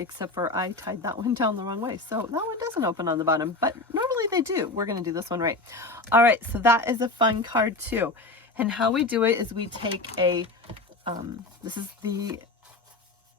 Except for I tied that one down the wrong way. So that one doesn't open on the bottom, but normally they do. We're going to do this one right. All right, so that is a fun card too. And how we do it is we take a, this is the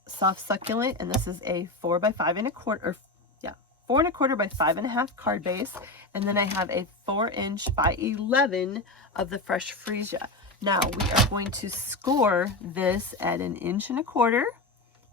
Soft Succulent, and this is a 4 by 5 1/4, or yeah, 4 1/4 by 5 1/2 card base. And then I have a 4" by 11 of the Fresh Freesia. Now we are going to score this at 1 1/4"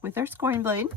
with our scoring blade,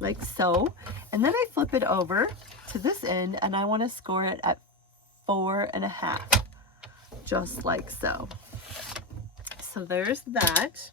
like so. And then I flip it over to this end, and I want to score it at 4 1/2, just like so. So there's that.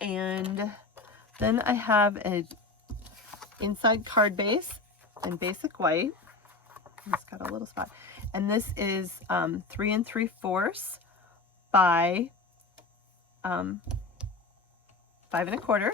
And then I have an inside card base in basic white. It's got a little spot. And this is 3 3/4 by 5 1/4.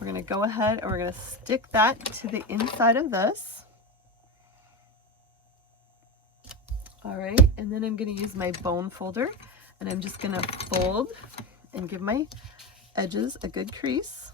We're going to go ahead and we're going to stick that to the inside of this. All right, and then I'm going to use my bone folder, and I'm just going to fold and give my edges a good crease.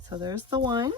So there's the one,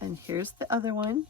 and here's the other one.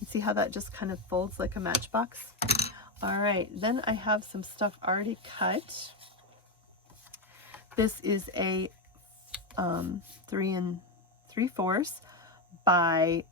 You see how that just kind of folds like a matchbox? All right, then I have some stuff already cut. This is a 3 3/4 by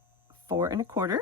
4 1/4.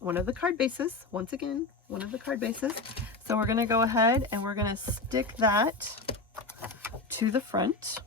One of the card bases, once again, one of the card bases. So we're gonna go ahead and we're gonna stick that to the front.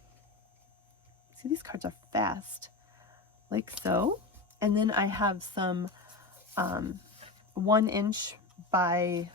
See, these cards are fast, like so. And then I have some 1" by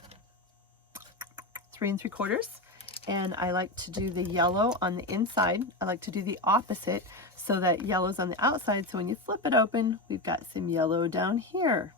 3 3/4. And I like to do the yellow on the inside. I like to do the opposite so that yellow's on the outside. So when you flip it open, we've got some yellow down here,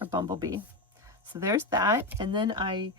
or bumblebee. So there's that. And then I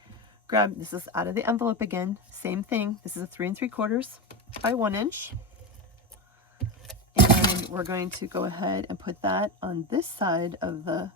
grab, this is out of the envelope again, same thing. This is a 3 3/4 by 1". And we're going to go ahead and put that on this side of the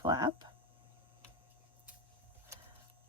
flap.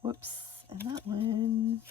Whoops. And that one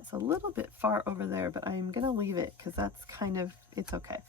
is a little bit far over there, but I'm going to leave it because that's kind of, it's okay.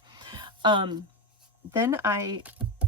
Then I,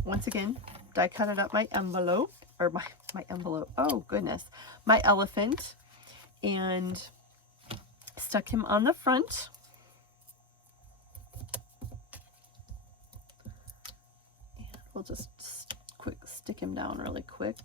once again, die cutted up my envelope, or my envelope, oh goodness, my elephant, and stuck him on the front. And we'll just stick him down really quick.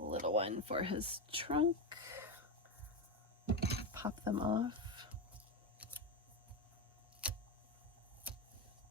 Little one for his trunk. Pop them off.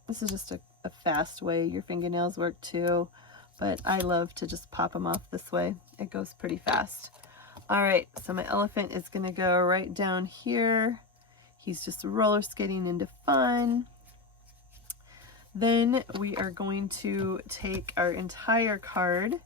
This is just a fast way. Your fingernails work too, but I love to just pop them off this way. It goes pretty fast. All right, so my elephant is gonna go right down here. He's just roller skating into fun. Then we are going to take our entire card,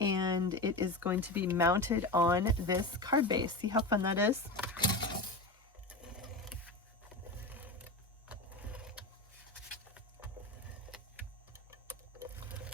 and it is going to be mounted on this card base. See how fun that is?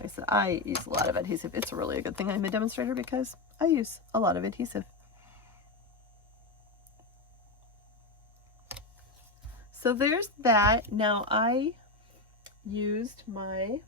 I said I use a lot of adhesive. It's really a good thing I'm a demonstrator because I use a lot of adhesive. So there's that. Now I used my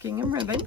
gingham ribbon.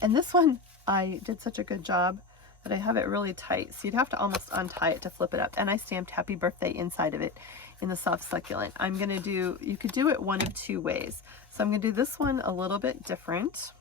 And this one, I did such a good job that I have it really tight. So you'd have to almost untie it to flip it up. And I stamped happy birthday inside of it in the soft succulent. I'm going to do, you could do it one of two ways. So I'm going to do this one a little bit different.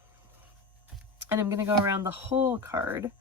And I'm going to go around the whole card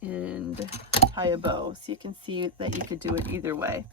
and tie a bow. So you can see that you could do it either way.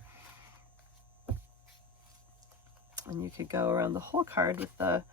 And you could go around the whole card with the,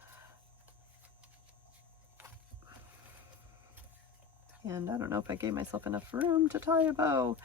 and I don't know if I gave myself enough room to tie a bow.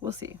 We'll see.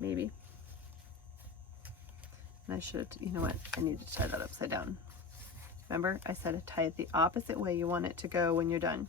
Maybe. And I should, you know what? I need to tie that upside down. Remember, I said tie it the opposite way you want it to go when you're done.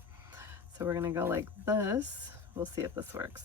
So we're gonna go like this. We'll see if this works.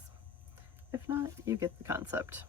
If not, you get the concept.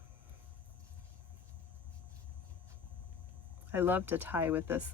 I love to tie with this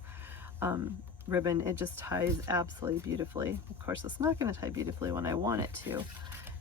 ribbon. It just ties absolutely beautifully. Of course, it's not gonna tie beautifully when I want it to.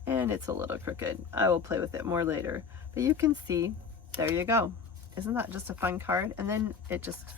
And it's a little crooked. I will play with it more later. But you can see, there you go. Isn't that just a fun card? And then it just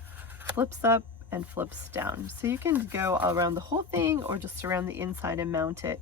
flips up and flips down. So you can go around the whole thing or just around the inside and mount it.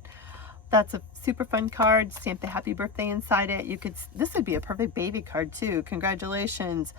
That's a super fun card. Stamp the happy birthday inside it. You could, this would be a perfect baby card too. Congratulations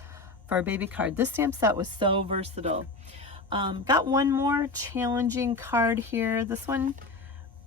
for a baby card. This stamp set was so versatile. Got one more challenging card here. This one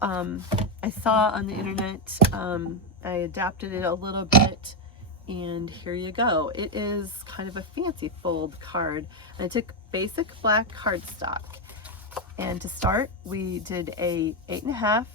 I saw on the internet. I adapted it a little bit. And here you go. It is kind of a fancy fold card. And I took basic black cardstock. And to start, we did a 8.5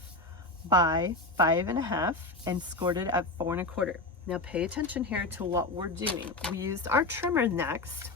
by 5.5 and scored it at 4 1/4. Now pay attention here to what we're doing. We used our trimmer next,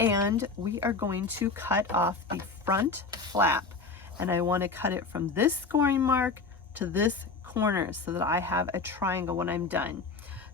and we are going to cut off the front flap. And I want to cut it from this scoring mark to this corner so that I have a triangle when I'm done.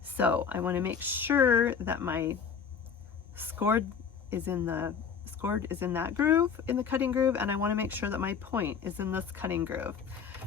So I want to make sure that my scored is in that groove, in the cutting groove, and I want to make sure that my point is in this cutting groove.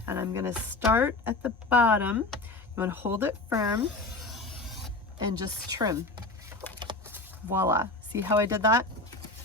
And I'm going to start at the bottom. You want to hold it firm and just trim. Voila. See how I did that?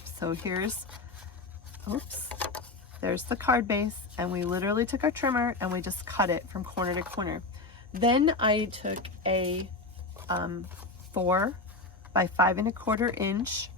So here's, oops, there's the card base, and we literally took our trimmer and we just cut it from corner to corner. Then I took a 4 by 5 1/4 inch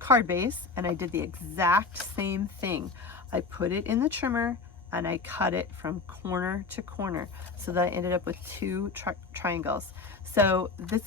card base, and I did the exact same thing. I put it in the trimmer and I cut it from corner to corner so that I ended up with two triangles. So this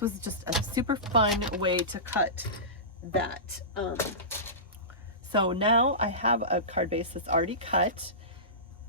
was just a super fun way to cut that. So now I have a card base that's already cut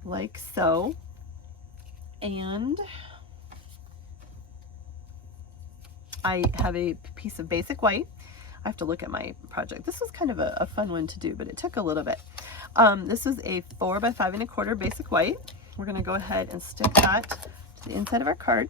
like so, and I have a piece of basic white. I have to look at my project. This was kind of a fun one to do, but it took a little bit. This is a 4 by 5 1/4 basic white. We're going to go ahead and stick that to the inside of our card,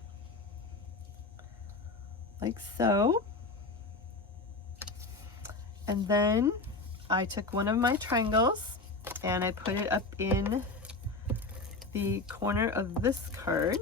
like so. And then I took one of my triangles and I put it up in the corner of this card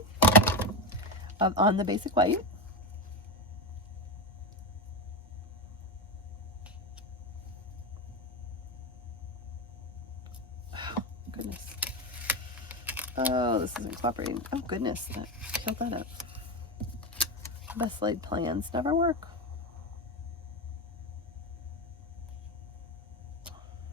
on the basic white. Goodness. Oh, this isn't cooperating. Oh goodness, that killed that up. Best laid plans never work.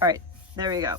All right, there we go.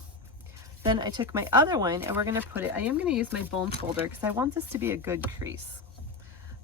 Then I took my other one and we're gonna put it, I am gonna use my bone folder because I want this to be a good crease.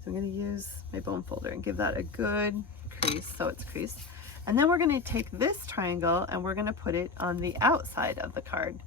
So I'm gonna use my bone folder and give that a good crease so it's creased. And then we're going to take this triangle and we're going to put it on the outside of the card.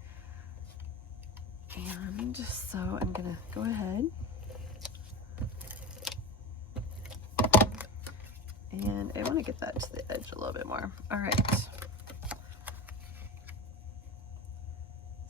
And so I'm going to go ahead and I want to get that to the edge a little bit more. All right.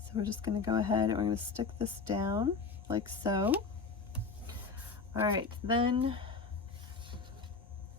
So we're just going to go ahead and we're going to stick this down like so. All right, then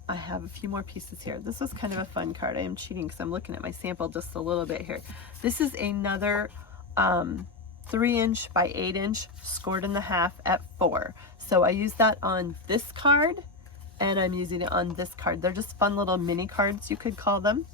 I have a few more pieces here. This was kind of a fun card. I am cheating because I'm looking at my sample just a little bit here. This is another 3" by 8" scored in the half at 4. So I use that on this card, and I'm using it on this card. They're just fun little mini cards, you could call them.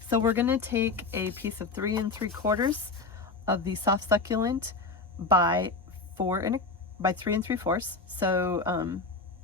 So we're gonna take a piece of 3 3/4 of the soft succulent by 3 3/4. So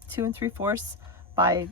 2 3/4 by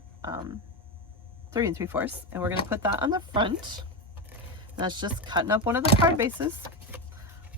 3 3/4, and we're gonna put that on the front. And that's just cutting up one of the card bases.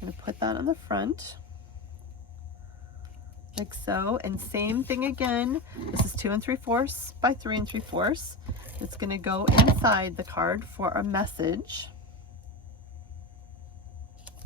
I'm gonna put that on the front, like so. And same thing again. This is 2 3/4 by 3 3/4. It's gonna go inside the card for a message.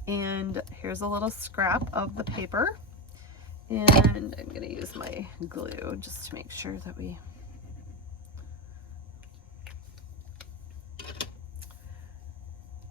And here's a little scrap of the paper. And I'm gonna use my glue just to make sure that we...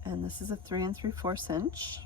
And this is a 3 3/4".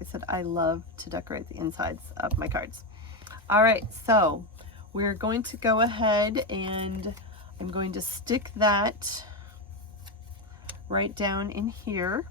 I said I love to decorate the insides of my cards. All right, so we're going to go ahead and I'm going to stick that right down in here.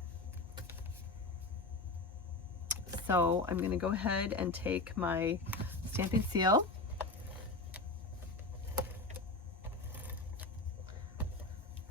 So I'm going to go ahead and take my Stampin' Seal.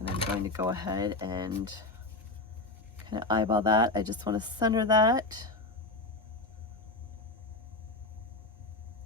And I'm going to go ahead and kind of eyeball that. I just want to center that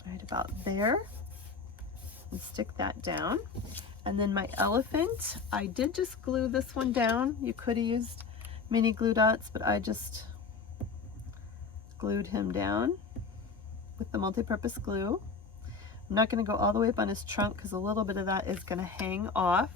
right about there and stick that down. And then my elephant, I did just glue this one down. You could have used mini glue dots, but I just glued him down with the multi-purpose glue. I'm not going to go all the way up on his trunk because a little bit of that is going to hang off.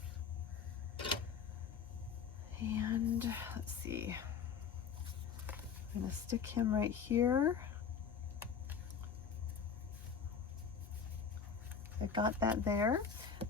And let's see, I'm going to stick him right here. I got that there.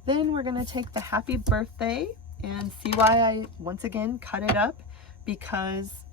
Then we're going to take the happy birthday and see why I once again cut it up, because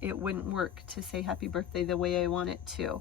it wouldn't work to say happy birthday the way I want it to.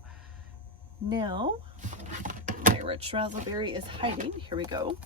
Now, my rich razzleberry is hiding. Here we go.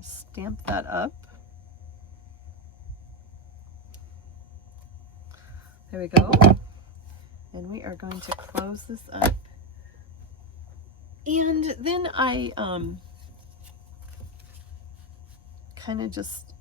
Stamp that up. There we go. And we are going to close this up. And then I kind of just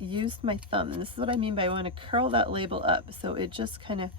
used my thumb, and this is what I mean by I want to curl that label up, so it just kind of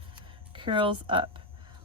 curls up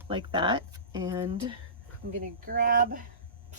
like that. And I'm going to grab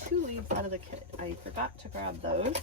2 leaves out of the kit. I forgot to grab those.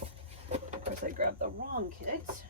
Of course, I grabbed the wrong kit.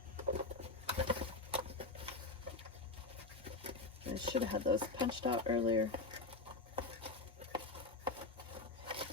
I should have had those punched out earlier.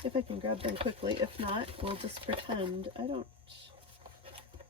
If I can grab them quickly. If not, we'll just pretend. I don't...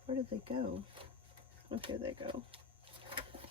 Where did they go? Oh, here they go.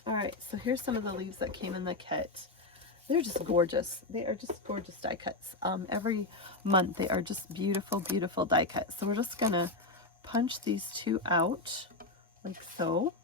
Alright, so here's some of the leaves that came in the kit. They're just gorgeous. They are just gorgeous die cuts. Every month they are just beautiful, beautiful die cuts. So we're just going to punch these 2 out like so.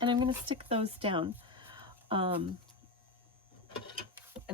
And I'm going to stick those down. And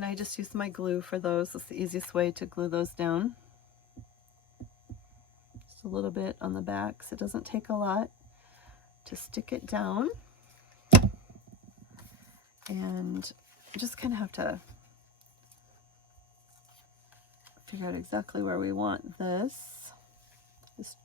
I just used my glue for those. That's the easiest way to glue those down. Just a little bit on the back, so it doesn't take a lot to stick it down. And you just kind of have to figure out exactly where we want this.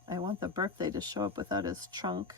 I want the birthday to show up without his trunk.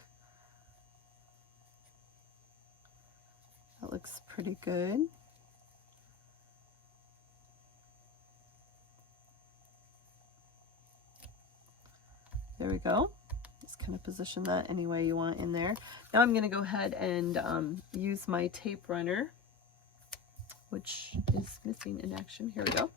That looks pretty good. There we go. Just kind of position that any way you want in there. Now I'm going to go ahead and use my tape runner, which is missing in action. Here we go.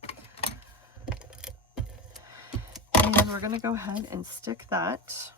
And we're going to go ahead and stick that.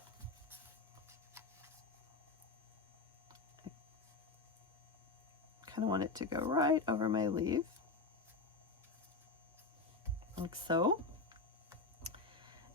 I kind of want it to go right over my leaf, like so.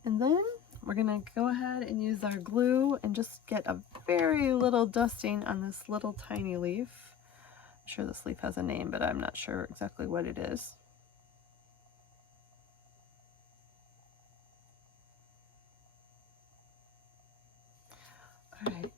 And then we're going to go ahead and use our glue and just get a very little dusting on this little tiny leaf. I'm sure this leaf has a name, but I'm not sure exactly what it is. All right,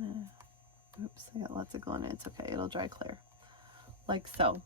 oops, I got lots of glue on it. It's okay, it'll dry clear. Like so.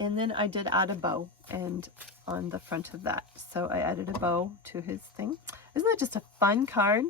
And then I did add a bow and on the front of that. So I added a bow to his thing. Isn't that just a fun card?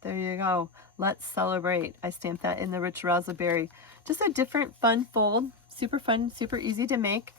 There you go. Let's celebrate. I stamped that in the Rich Raspberry. Just a different fun fold. Super fun, super easy to make.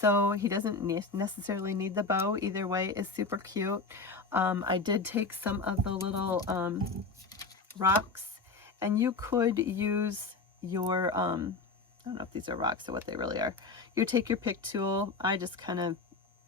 So he doesn't necessarily need the bow. Either way is super cute. I did take some of the little rocks, and you could use your, I don't know if these are rocks or what they really are. You take your pick tool. I just kind of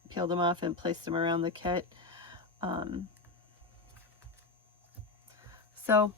peeled them off and placed them around the kit. So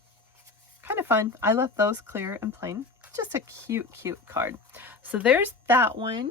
kind of fun. I left those clear and plain. Just a cute, cute card. So there's that one.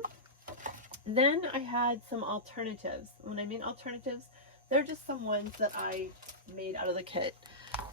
Then I had some alternatives. When I mean alternatives, they're just some ones that I made out of the kit.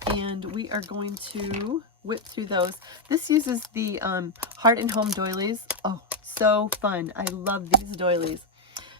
And we are going to whip through those. This uses the Heart and Home doilies. Oh, so fun. I love these doilies.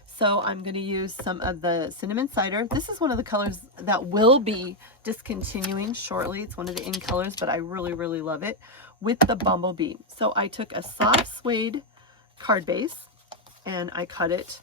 So I'm going to use some of the Cinnamon Cider. This is one of the colors that will be discontinuing shortly. It's one of the in colors, but I really, really love it, with the Bumblebee. So I took a soft suede card base and I cut it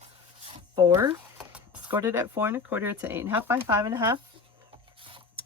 scored it at 4 1/4. It's an 8.5 by 5.5.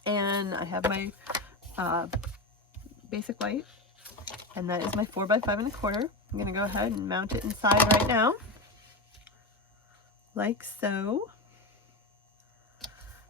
And I have my basic white, and that is my 4 by 5 1/4. I'm going to go ahead and mount it inside right now, like so.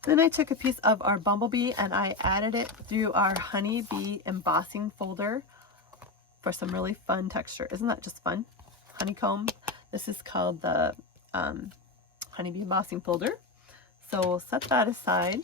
Then I took a piece of our Bumblebee and I added it through our Honeybee embossing folder for some really fun texture. Isn't that just fun? Honeycomb. This is called the Honeybee embossing folder. So we'll set that aside,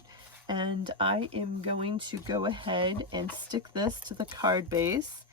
and I am going to go ahead and stick this to the card base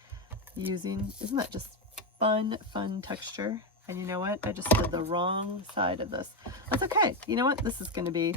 using, isn't that just fun, fun texture? And you know what? I just did the wrong side of this. That's okay. You know what? This is going to be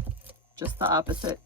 just the opposite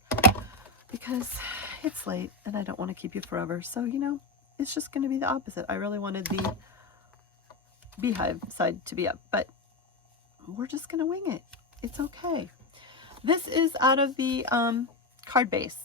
because it's late and I don't want to keep you forever. So, you know, it's just going to be the opposite. I really wanted the beehive side to be up, but we're just going to wing it. It's okay. This is out of the card base,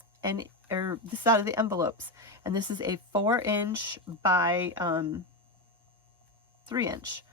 or this is out of the envelopes. And this is a 4-inch by 3-inch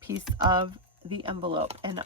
piece of the envelope. And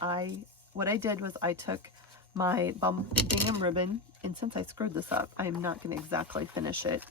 what I did was I took my gingham ribbon, and since I screwed this up, I'm not going to exactly finish it.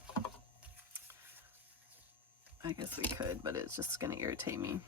I guess we could, but it's just going to irritate me.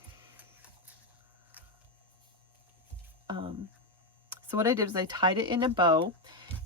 So what I did is I tied it in a bow,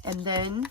and then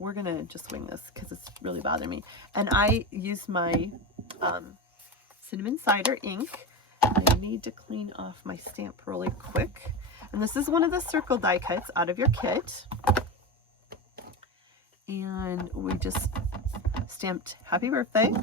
we're going to just wing this because it's really bothering me. And I used my Cinnamon Cider ink. I need to clean off my stamp really quick. And this is one of the circle die cuts out of your kit. And we just stamped Happy Birthday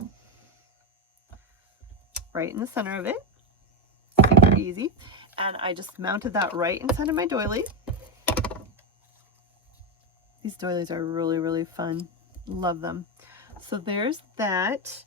right in the center of it. Super easy. And I just mounted that right inside of my doily. These doilies are really, really fun. Love them. So there's that.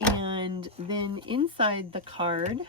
And then inside the card,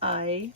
I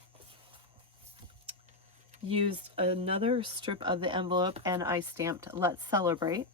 used another strip of the envelope and I stamped Let's Celebrate.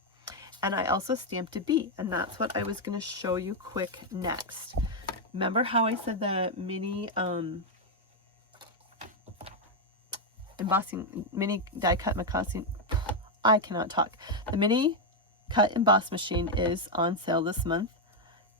And I also stamped a bee, and that's what I was going to show you quick next. Remember how I said the mini mini die cut embossing, I cannot talk. The mini cut emboss machine is on sale this month.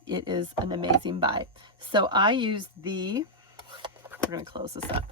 It is an amazing buy. So I used we're going to close this up,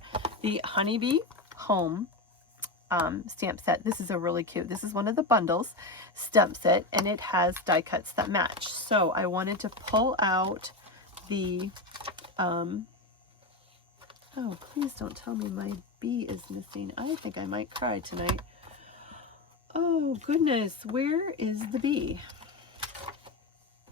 the Honeybee Home stamp set. This is a really cute, this is one of the bundles stamp set, and it has die cuts that match. So I wanted to pull out the oh, please don't tell me my bee is missing. I think I might cry tonight. Oh goodness, where is the bee?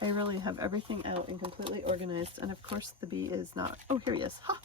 I really have everything out and completely organized, and of course the bee is not. Oh, here he is. Ha!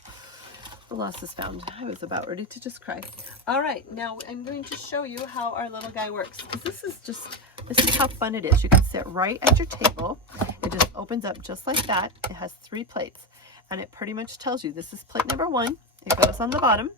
The lost is found. I was about ready to just cry. All right, now I'm going to show you how our little guy works, because this is how fun it is. You can sit right at your table. It just opens up just like that. It has 3 plates, and it pretty much tells you this is plate number 1. It goes on the bottom.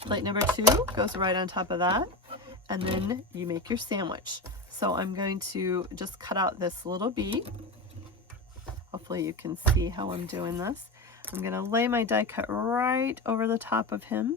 Plate number 2 goes right on top of that, and then you make your sandwich. So I'm going to just cut out this little bee. Hopefully you can see how I'm doing this. I'm going to lay my die cut right over the top of him.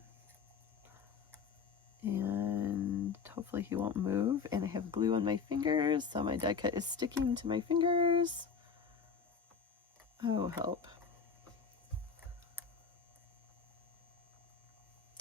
And hopefully he won't move. And I have glue on my fingers, so my die cut is sticking to my fingers. Oh, help.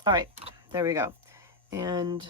All right, there we go. And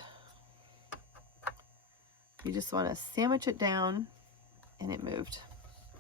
you just want to sandwich it down, and it moved.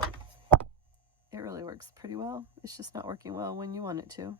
It really works pretty well. It's just not working well when you want it to.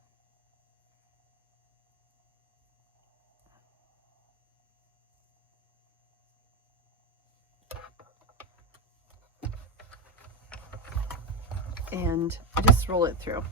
And just roll it through.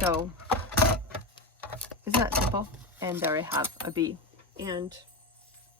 So, isn't that simple? And there I have a bee. And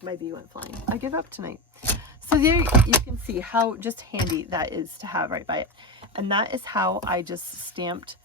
my bee went flying. I give up tonight. So there you can see how just handy that is to have right by it. And that is how I just stamped,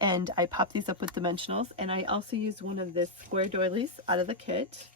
and I popped these up with dimensionals. And I also used one of the square doilies out of the kit.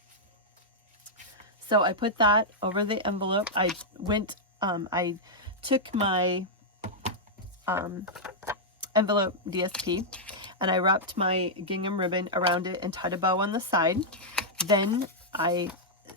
So I put that over the envelope. I took my envelope DSP and I wrapped my gingham ribbon around it and tied a bow on the side. Then I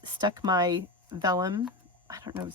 stuck my vellum, I don't know,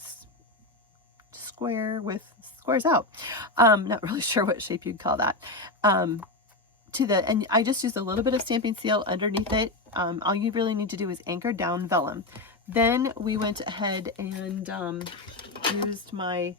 square with squares out. Not really sure what shape you'd call that. And I just used a little bit of stamping seal underneath it. All you really need to do is anchor down vellum. Then we went ahead and used my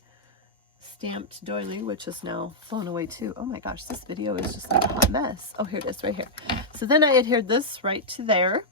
stamped doily, which is now flown away too. Oh my gosh, this video is just like a hot mess. Oh, here it is right here. So then I adhered this right to there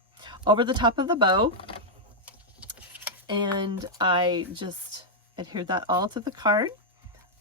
over the top of the bow, and I just adhered that all to the card.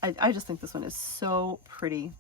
I just think this one is so pretty.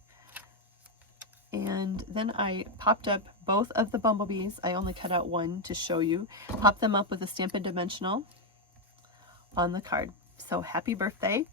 And then I popped up both of the bumblebees. I only cut out one to show you. Popped them up with a Stampin' Dimensional on the card. So happy birthday.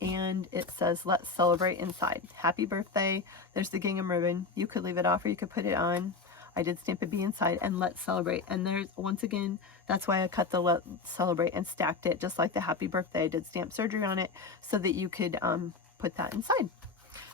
And it says, let's celebrate inside. Happy birthday. There's the gingham ribbon. You could leave it off or you could put it on. I did stamp a bee inside, and let's celebrate. And there's, once again, that's why I cut the let's celebrate and stacked it just like the happy birthday. I did stamp surgery on it so that you could put that inside.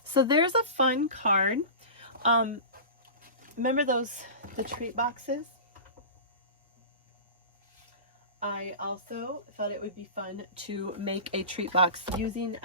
So there's a fun card. Remember the treat boxes? I also thought it would be fun to make a treat box using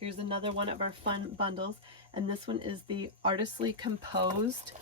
here's another one of our fun bundles, and this one is the Artistly Composed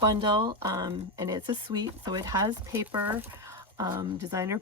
bundle, and it's a suite, so it has paper, designer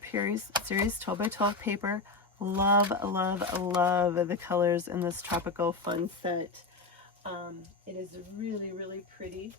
series 12 by 12 paper. Love, love, love the colors in this tropical fun set. It is really, really pretty.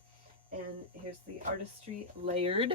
And here's the Artistry Layered.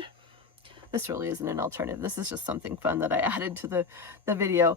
This really isn't an alternative. This is just something fun that I added to the video.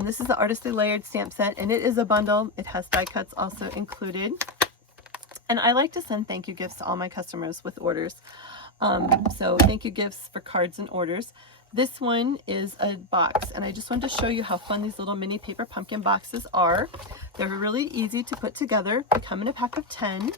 This is the Artistry Layered stamp set, and it is a bundle. It has die cuts also included. And I like to send thank you gifts to all my customers with orders. So thank you gifts for cards and orders. This one is a box, and I just wanted to show you how fun these little mini paper pumpkin boxes are. They're really easy to put together. They come in a pack of 10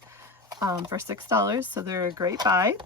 for $6, so they're a great buy.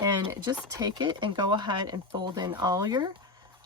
And just take it and go ahead and fold in all your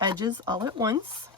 edges all at once.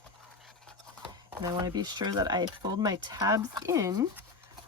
And I want to be sure that I fold my tabs in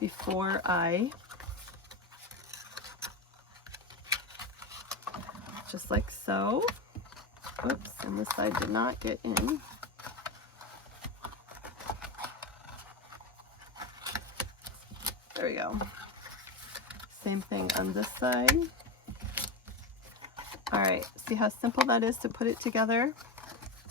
before I, just like so. Oops, and this side did not get in. There we go. Same thing on this side. All right, see how simple that is to put it together?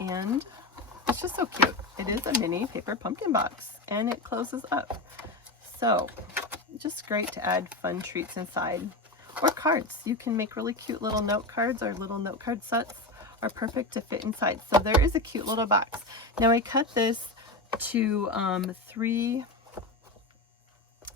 And it's just so cute. It is a mini paper pumpkin box, and it closes up. So just great to add fun treats inside. Or cards. You can make really cute little note cards, or little note card sets are perfect to fit inside. So there is a cute little box. Now I cut this to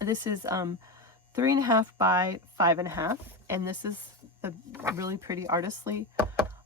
this is 3.5 by 5.5, and this is the really pretty Artistly,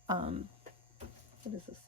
what is this?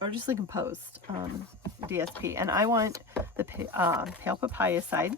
Artistly Composed DSP, and I want the pale papaya side.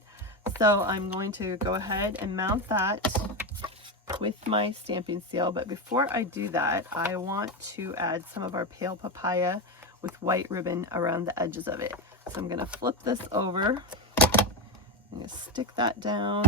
So I'm going to go ahead and mount that with my Stampin' Seal. But before I do that, I want to add some of our Pale Papaya with white ribbon around the edges of it. So I'm going to flip this over. I'm going to stick that down.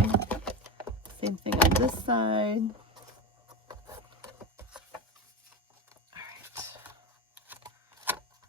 Same thing on this side. All right.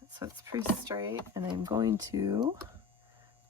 So it's pretty straight, and I'm going to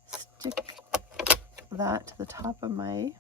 stick that to the top of my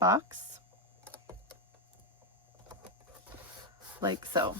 box, like so.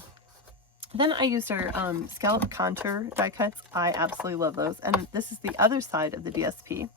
Then I used our scallop contour die cuts. I absolutely love those. And this is the other side of the DSP.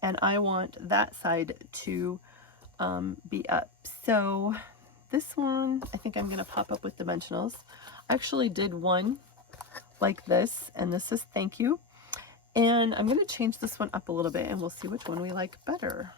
And I want that side to be up. So this one, I think I'm going to pop up with dimensionals. I actually did one like this, and this is thank you. And I'm going to change this one up a little bit, and we'll see which one we like better.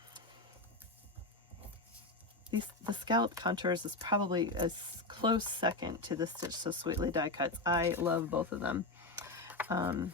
The scallop contours is probably a close second to the Stitch So Sweetly die cuts. I love both of them. And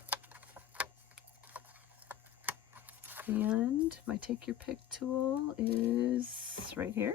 my Take Your Pick tool is right here.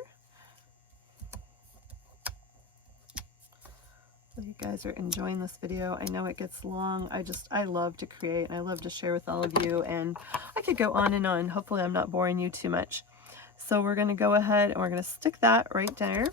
So you guys are enjoying this video. I know it gets long. I love to create, and I love to share with all of you, and I could go on and on. Hopefully I'm not boring you too much. So we're going to go ahead and we're going to stick that right there.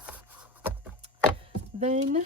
Then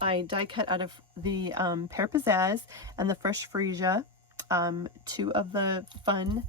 I die cut out of the Pear Pizzazz and the Fresh Freesia, two of the fun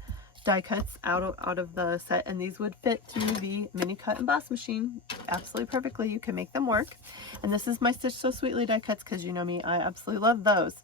die cuts out of the set, and these would fit through the mini cut emboss machine absolutely perfectly. You can make them work. And this is my Stitch So Sweetly die cuts, because you know me, I absolutely love those.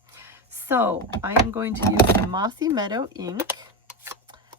So I am going to use the Mossy Meadow ink.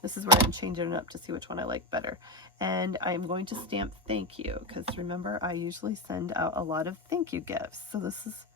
This is where I'm changing it up to see which one I like better. And I'm going to stamp thank you, because remember, I usually send out a lot of thank you gifts. So this is,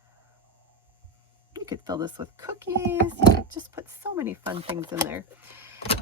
you could fill this with cookies. You could just put so many fun things in there.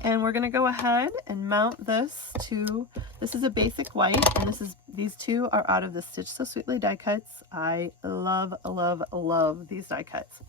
And we're going to go ahead and mount this to, this is a basic white, and these two are out of the Stitch So Sweetly die cuts. I love, love, love these die cuts.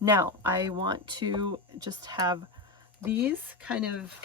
Now, I want to just have these kind of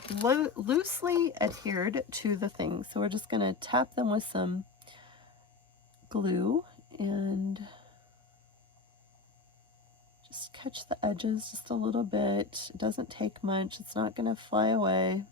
loosely adhered to the thing. So we're just going to tap them with some glue and just catch the edges just a little bit. It doesn't take much. It's not going to fly away.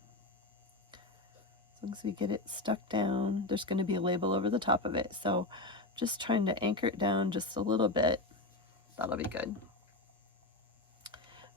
As long as we get it stuck down, there's going to be a label over the top of it. So just trying to anchor it down just a little bit. That'll be good.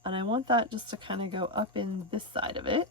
And I want that just to kind of go up in this side of it,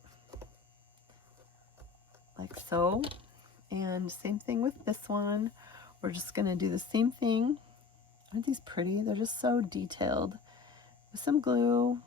like so. And same thing with this one. We're just going to do the same thing. Aren't these pretty? They're just so detailed. With some glue.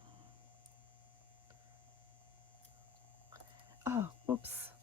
Oh, whoops.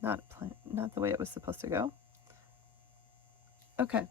Not the way it was supposed to go. Okay.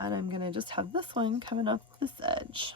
And I'm going to just have this one coming off this edge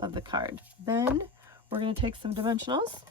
of the card. Then we're going to take some dimensionals,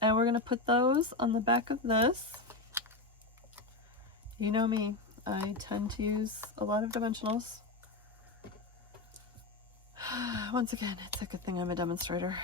and we're going to put those on the back of this. You know me, I tend to use a lot of dimensionals. Once again, it's a good thing I'm a demonstrator.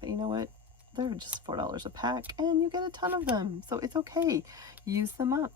But you know what? They're just $4 a pack, and you get a ton of them, so it's okay. Use them up.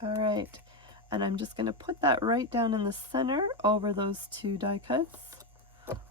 All right. And I'm just going to put that right down in the center over those two die cuts,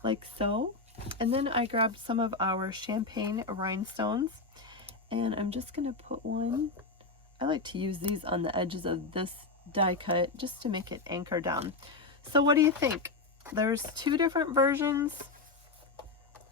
like so. And then I grabbed some of our champagne rhinestones, and I'm just going to put one. I like to use these on the edges of this die cut just to make it anchor down. So what do you think? There's two different versions.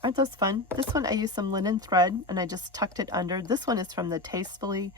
Aren't those fun? This one I used some linen thread, and I just tucked it under. This one is from the Tastefully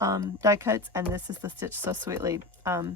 die cuts, and this is the Stitch So Sweetly. I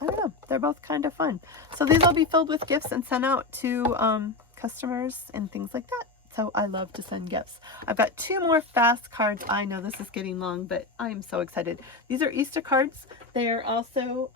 don't know, they're both kind of fun. So these will be filled with gifts and sent out to customers and things like that. So I love to send gifts. I've got two more fast cards. I know this is getting long, but I am so excited. These are Easter cards. They are also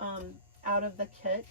out of the kit.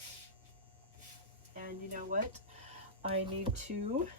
And you know what? I need to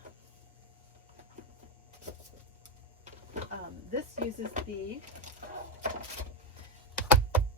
this uses the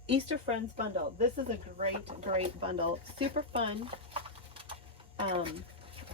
Easter Friends bundle. This is a great bundle. Super fun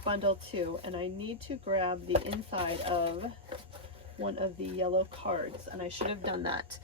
bundle too. And I need to grab the inside of one of the yellow cards, and I should have done that.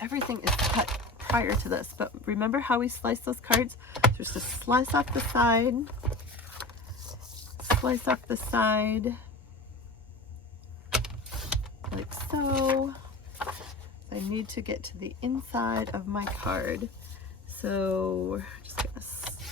Everything is cut prior to this, but remember how we slice those cards? Just to slice off the side, like so. I need to get to the inside of my card, so we're just gonna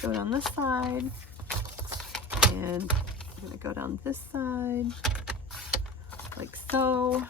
go down this side, and I'm gonna go down this side like so.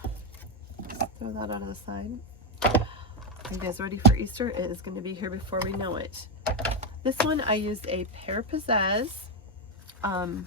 Just throw that out of the side. Are you guys ready for Easter? It is going to be here before we know it. This one I used a Pear Pizzazz 4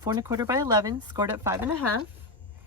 1/4 by 11, scored at 5.5.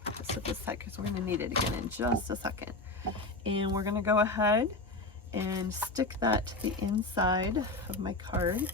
Let's put this aside because we're going to need it again in just a second. And we're going to go ahead and stick that to the inside of my card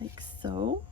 like so.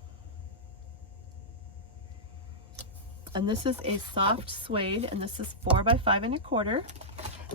And this is a soft suede, and this is 4 by 5 1/4.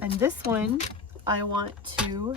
And this one, I want to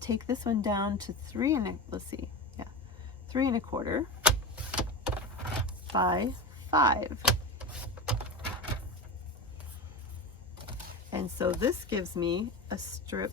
take this one down to 3 1/4 by 5. And so this gives me a strip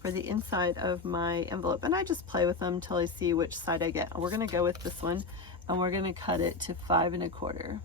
for the inside of my envelope. And I just play with them until I see which side I get. We're going to go with this one, and we're going to cut it to 5 1/4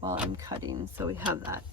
while I'm cutting. So we have that.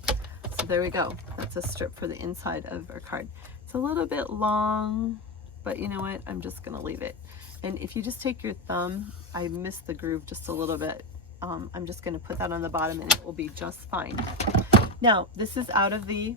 So there we go. That's a strip for the inside of our card. It's a little bit long, but you know what? I'm just going to leave it. And if you just take your thumb, I missed the groove just a little bit. I'm just going to put that on the bottom, and it will be just fine. Now, this is out of the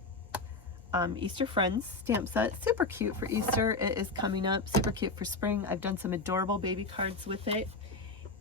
Easter Friends stamp set. Super cute for Easter. It is coming up. Super cute for spring. I've done some adorable baby cards with it.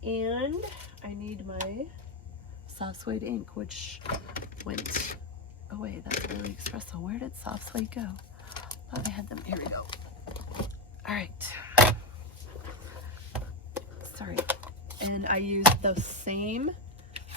And I need my soft suede ink, which went away. That's really espresso. Where did soft suede go? Thought I had them. Here we go. All right. Sorry. And I used the same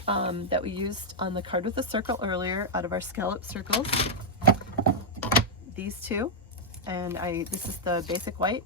that we used on the card with the circle earlier out of our scallop circles. These two. And this is the basic white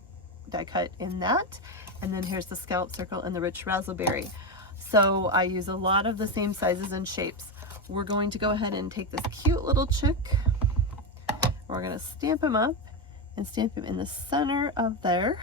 die cut in that. And then here's the scallop circle and the rich razzleberry. So I use a lot of the same sizes and shapes. We're going to go ahead and take this cute little chick. We're going to stamp him up and stamp him in the center of there.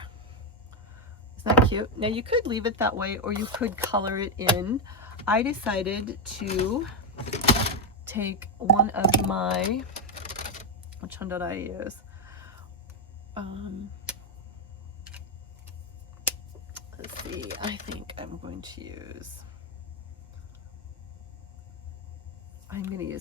Isn't that cute? Now you could leave it that way, or you could color it in. I decided to take one of my, which one did I use? Let's see, I think I'm going to use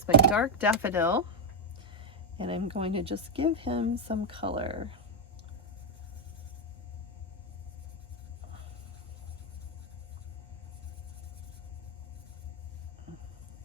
my dark daffodil, and I'm going to just give him some color.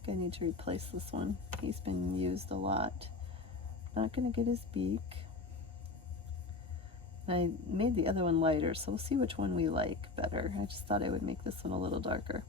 I need to replace this one. He's been used a lot. Not going to get his beak. I made the other one lighter, so we'll see which one we like better. I just thought I would make this one a little darker.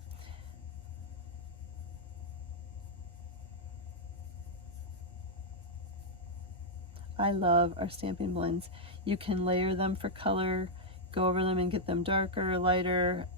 I love our stamping blends. You can layer them for color, go over them and get them darker or lighter.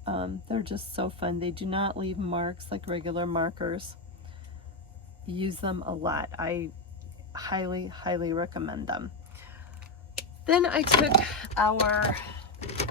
They're just so fun. They do not leave marks like regular markers. Use them a lot. I highly, highly recommend them. Then I took our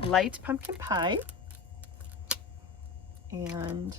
light pumpkin pie, and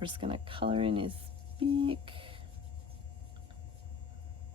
we're just gonna color in his beak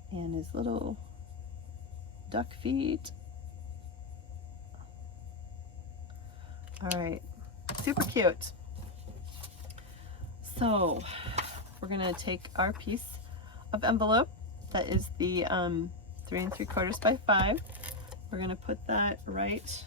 and his little duck feet. All right, super cute. So we're gonna take our piece of envelope that is the 3 3/4 by 5. We're going to put that right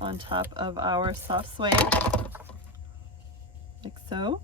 on top of our soft suede, like so.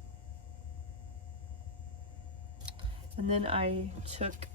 And then I took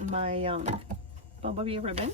my bumblebee ribbon.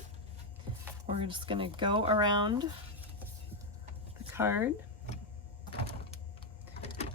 We're just going to go around the card.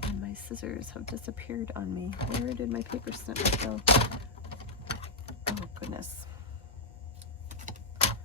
And my scissors have disappeared on me. Where did my paper snip go? Oh goodness. Get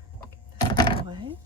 this out of the way.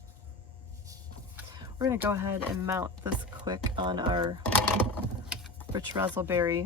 we're going to go ahead and mount this quick on our Rich Razzleberry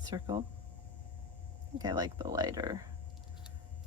circle. I think I like the lighter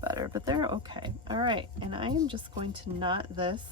better, but they're okay. All right, and I am just going to knot this.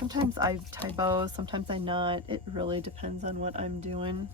Sometimes I tie bows, sometimes I knot. It really depends on what I'm doing.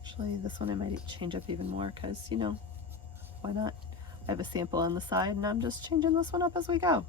Actually, this one I might change up even more because, you know, why not? I have a sample on the side and I'm just changing this one up as we go.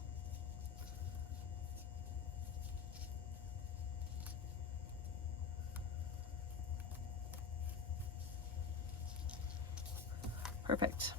Perfect.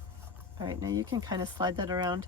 All right, now you can kind of slide that around.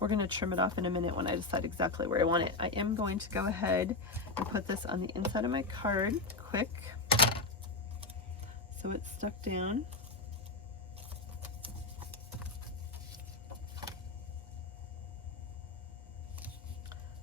We're going to trim it off in a minute when I decide exactly where I want it. I am going to go ahead and put this on the inside of my card quick so it's stuck down.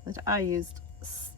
That I used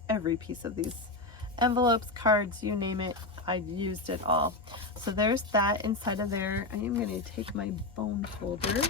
every piece of these envelopes, cards, you name it, I used it all. So there's that inside of there. I am going to take my bone folder.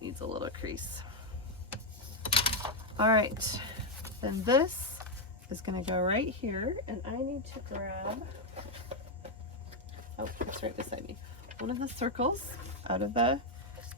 Needs a little crease. All right, then this is going to go right here, and I need to grab, oh, it's right beside me, one of the circles out of the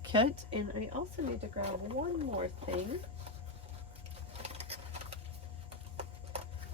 kit, and I also need to grab one more thing.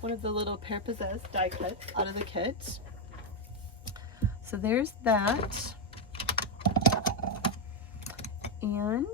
One of the little Père Pizzazz die cuts out of the kit. So there's that. And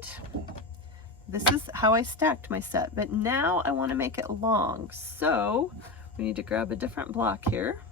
this is how I stacked my set, but now I want to make it long. So we need to grab a different block here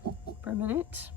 for a minute.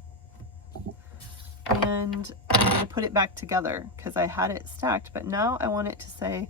And I'm going to put it back together because I had it stacked, but now I want it to say,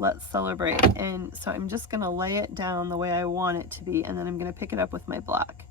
let's celebrate. And so I'm just going to lay it down the way I want it to be, and then I'm going to pick it up with my block.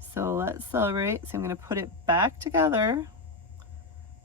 So let's celebrate. So I'm going to put it back together.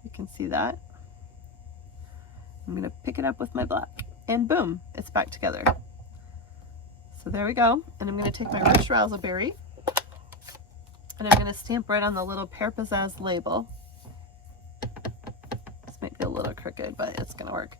You can see that. I'm going to pick it up with my block, and boom, it's back together. So there we go. And I'm going to take my Rich Razzleberry, and I'm going to stamp right on the little Père Pizzazz label. This might be a little crooked, but it's going to work.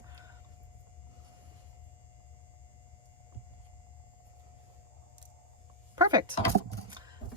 Perfect.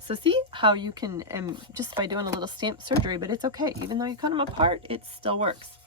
So see how you can, just by doing a little stamp surgery, but it's okay. Even though you cut them apart, it still works.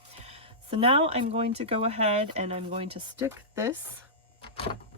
So now I'm going to go ahead and I'm going to stick this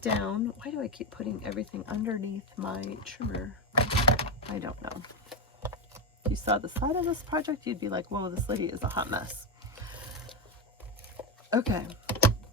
down. Why do I keep putting everything underneath my trimmer? I don't know. If you saw the side of this project, you'd be like, whoa, this lady is a hot mess. Okay.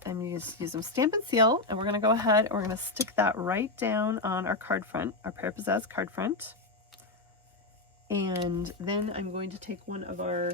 I'm going to use some Stampin' Seal, and we're going to go ahead and we're going to stick that right down on our card front, our Père Pizzazz card front. And then I'm going to take one of our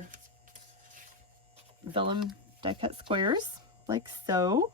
vellum die cut squares, like so.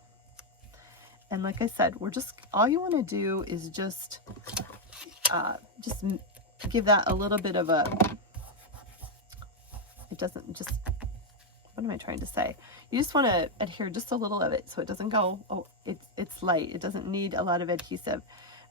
And like I said, we're just, all you want to do is just give that a little bit of a, it doesn't just, what am I trying to say? You just want to adhere just a little of it so it doesn't go, oh, it's light. It doesn't need a lot of adhesive. And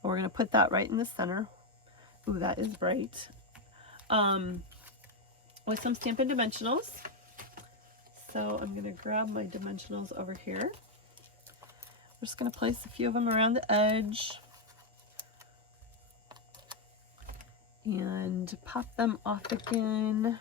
we're going to put that right in the center. Ooh, that is bright. With some Stampin' Dimensionals. So I'm going to grab my dimensionals over here. We're just going to place a few of them around the edge. And pop them off again.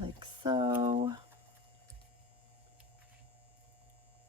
Like so.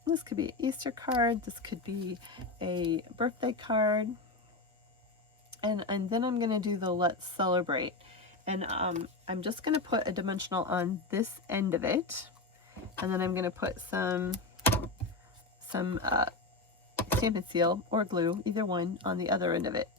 This could be an Easter card. This could be a birthday card. And then I'm going to do the Let's Celebrate. And I'm just going to put a dimensional on this end of it. And then I'm going to put some Stampin' Seal or glue, either one, on the other end of it.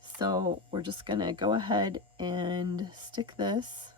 So we're just going to go ahead and stick this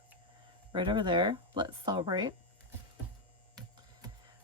right over there. Let's Celebrate.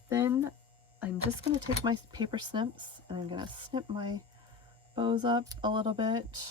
Then I'm just going to take my paper snips and I'm going to snip my bows up a little bit.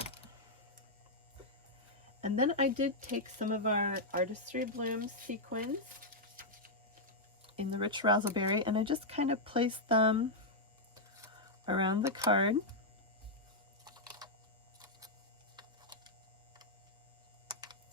And then I did take some of our Artistry Blooms sequins in the Rich Razzleberry, and I just kind of placed them around the card.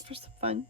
For some fun.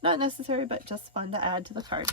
Not necessary, but just fun to add to the card.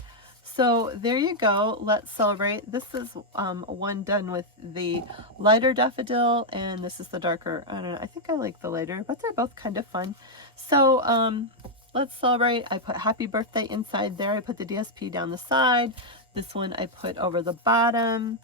So there you go. Let's celebrate. This is one done with the lighter daffodil, and this is the darker. I don't know. I think I like the lighter, but they're both kind of fun. So let's celebrate. I put happy birthday inside there. I put the DSP down the side. This one I put over the bottom.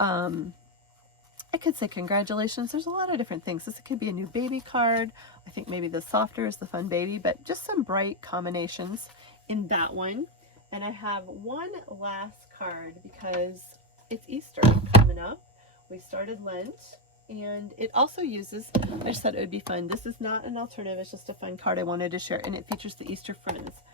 I could say congratulations. There's a lot of different things. This could be a new baby card. I think maybe the softer is the fun baby, but just some bright combinations in that one. And I have one last card because it's Easter coming up. We started Lent, and it also uses, I just thought it would be fun. This is not an alternative, it's just a fun card I wanted to share, and it features the Easter Friends.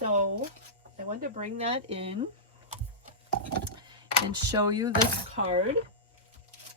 So I wanted to bring that in and show you this card.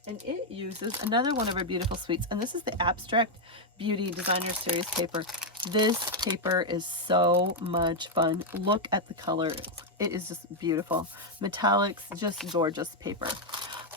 And it uses another one of our beautiful sweets, and this is the Abstract Beauty Designer Series paper. This paper is so much fun. Look at the colors. It is just beautiful. Metallics, just gorgeous paper.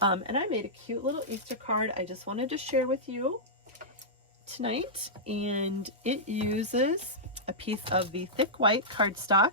And I made a cute little Easter card I just wanted to share with you tonight, and it uses a piece of the thick white cardstock.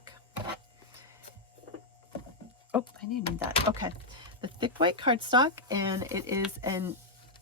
Oh, I needed that. Okay. The thick white cardstock, and it is and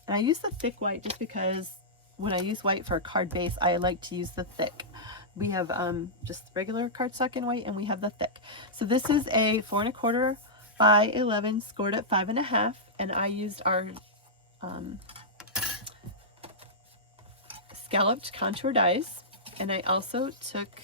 I use the thick white just because when I use white for a card base, I like to use the thick. We have just regular cardstock in white, and we have the thick. So this is a 4 1/4 by 11 scored at 5 1/2, and I used our scalloped contour dies, and I also took,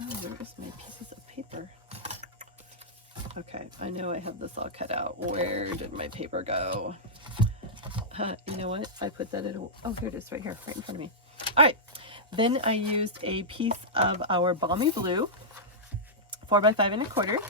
oh, where's my pieces of paper? Okay, I know I have this all cut out. Where did my paper go? You know what? I put that in. Oh, here it is, right here, right in front of me. All right. Then I used a piece of our Balmy Blue, 4 by 5 1/4,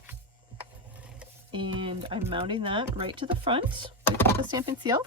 and I'm mounting that right to the front with the Stampin' Seal.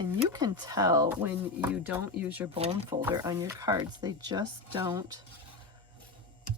And you can tell when you don't use your bone folder on your cards; they just don't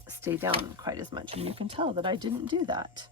stay down quite as much, and you can tell that I didn't do that.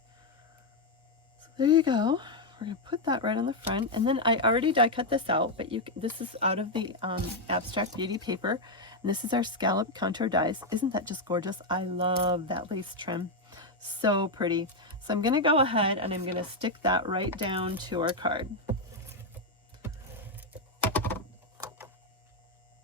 So there you go. We're going to put that right on the front, and then I already die cut this out, but this is out of the Abstract Beauty paper, and this is our scallop contour dies. Isn't that just gorgeous? I love that lace trim, so pretty. So I'm going to go ahead and I'm going to stick that right down to our card.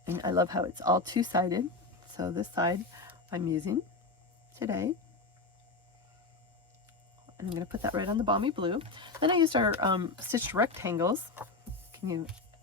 And I love how it's all two-sided. So this side I'm using today, and I'm going to put that right on the Balmy Blue. Then I used our stitched rectangles.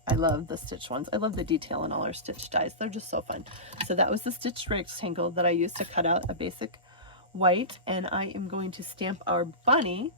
I love the stitched ones. I love the detail in all our stitched dies. They're just so fun. So that was the stitched rectangle that I used to cut out a basic white, and I am going to stamp our bunny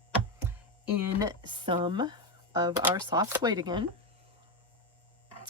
in some of our soft suede again.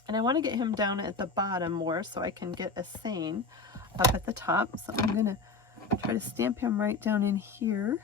And I want to get him down at the bottom more so I can get a seine up at the top. So I'm going to try to stamp him right down in here.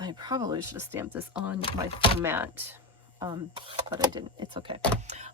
I probably should have stamped this on my foam mat, but I didn't. It's okay.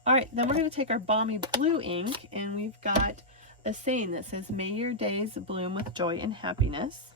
All right, then we're going to take our Balmy Blue ink, and we've got a saying that says, "May your days bloom with joy and happiness."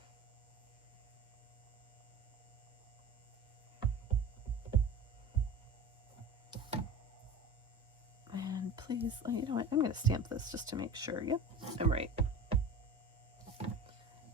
And please, you know what? I'm going to stamp this just to make sure. Yep, I'm right.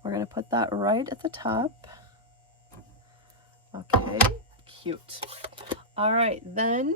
We're going to put that right at the top. Okay, cute. All right, then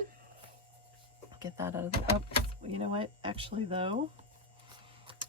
get that out of the, oh, you know what? Actually, though,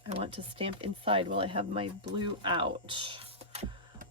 I want to stamp inside while I have my blue out.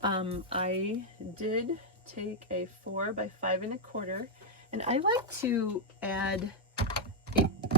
I did take a 4 by 5 1/4, and I like to add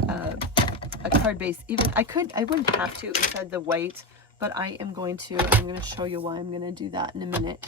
a card base. Even I wouldn't have to inside the white, but I am going to. I'm going to show you why I'm going to do that in a minute.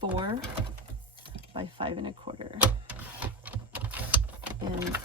4 by 5 1/4, and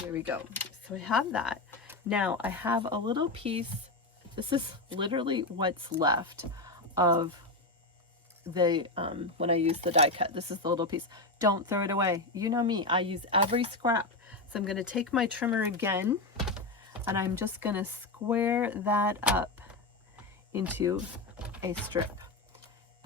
there we go. So I have that. Now I have a little piece. This is literally what's left of the when I use the die cut. This is the little piece. Don't throw it away. You know me, I use every scrap. So I'm going to take my trimmer again, and I'm just going to square that up into a strip.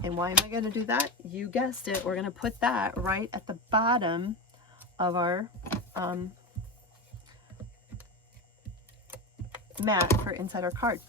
And why am I going to do that? You guessed it. We're going to put that right at the bottom of our mat for inside our card.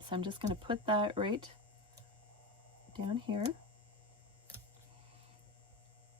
So I'm just going to put that right down here.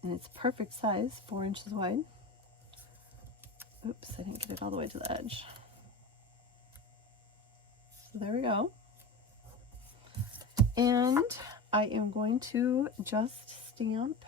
And it's perfect size, 4 inches wide. Oops, I didn't get it all the way to the edge. So there we go. And I am going to just stamp.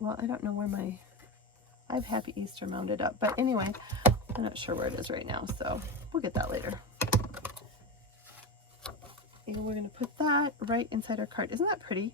Well, I don't know where I have Happy Easter mounted up, but anyway, I'm not sure where it is right now, so we'll get that later. And we're going to put that right inside our card. Isn't that pretty?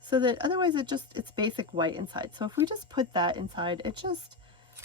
So that otherwise it's basic white inside. So if we just put that inside, it just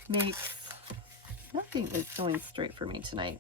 makes, nothing is going straight for me tonight.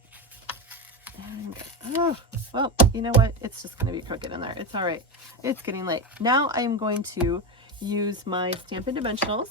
And, oh, well, you know what? It's just going to be crooked in there. It's all right. It's getting late. Now I'm going to use my Stampin' Dimensionals.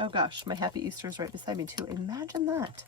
Oh gosh, my Happy Easter is right beside me too. Imagine that.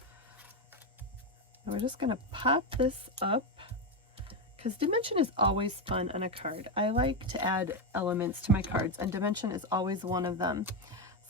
And we're just going to pop this up, because dimension is always fun on a card. I like to add elements to my cards, and dimension is always one of them.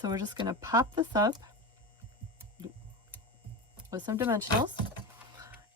So we're just going to pop this up with some dimensionals. I'm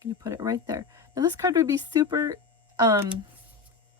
going to put it right there. Now this card would be super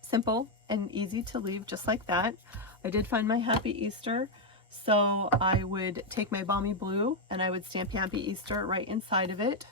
simple and easy to leave just like that. I did find my Happy Easter, so I would take my Balmy Blue and I would stamp Happy Easter right inside of it.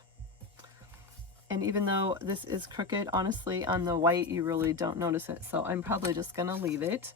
And even though this is crooked, honestly, on the white, you really don't notice it. So I'm probably just going to leave it.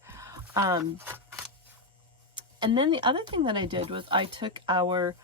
And then the other thing that I did was I took our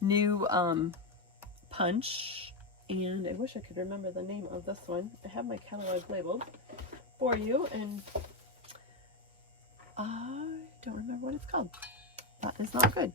new punch, and I wish I could remember the name of this one. I have my catalog labeled for you, and I don't remember what it's called. That is not good.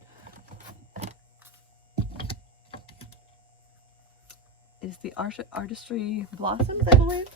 Is the Artistry Blossoms, I believe.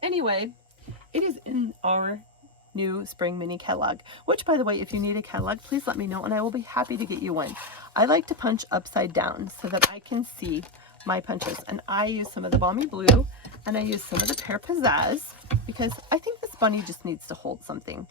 Anyway, it is in our new spring mini catalog, which, by the way, if you need a catalog, please let me know and I will be happy to get you one. I like to punch upside down so that I can see my punches, and I use some of the Balmy Blue and I use some of the Pear Pizzazz because I think this bunny just needs to hold something.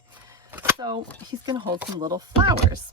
So he's going to hold some little flowers.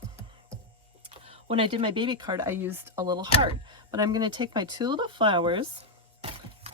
When I did my baby card, I used a little heart, but I'm going to take my 2 little flowers,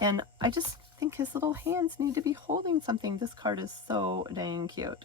and I just think his little hands need to be holding something. This card is so dang cute.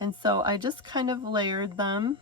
And so I just kind of layered them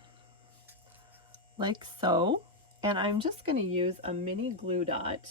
like so, and I'm just going to use a mini glue dot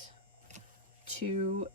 to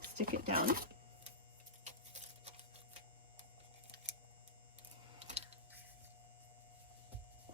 stick it down.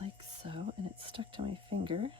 Like so, and it's stuck to my finger.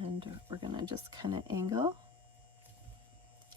And we're going to just kind of angle.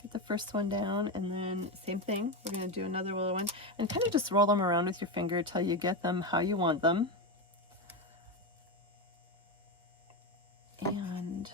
Get the first one down, and then same thing. We're going to do another little one, and kind of just roll them around with your finger till you get them how you want them. And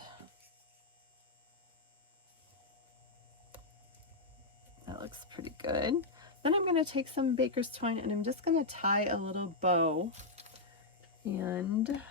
that looks pretty good. Then I'm going to take some baker's twine and I'm just going to tie a little bow and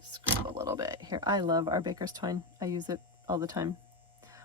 scrub a little bit here. I love our baker's twine. I use it all the time.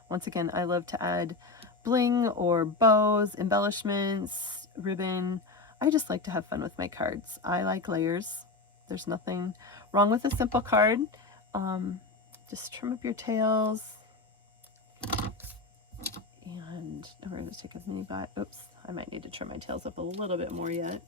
Once again, I love to add bling or bows, embellishments, ribbon. I just like to have fun with my cards. I like layers. There's nothing wrong with a simple card. Just trim up your tails. And we're going to take a mini bite. Oops, I might need to trim my tails up a little bit more yet.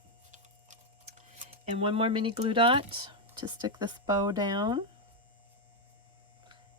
And one more mini glue dot to stick this bow down.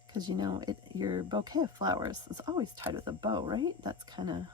Because you know, your bouquet of flowers is always tied with a bow, right? That's kind of,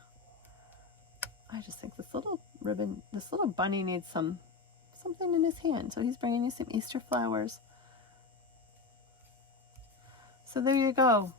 I just think this little ribbon, this little bunny needs something in his hand. So he's bringing you some Easter flowers. So there you go.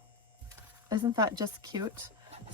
Isn't that just cute?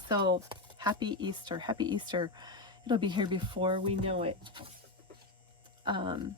So happy Easter, happy Easter. It'll be here before we know it. And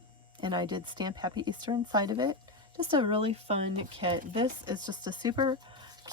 I did stamp Happy Easter inside of it. Just a really fun kit. This is just a super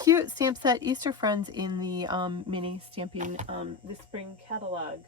cute stamp set, Easter Friends in the mini stamping the spring catalog.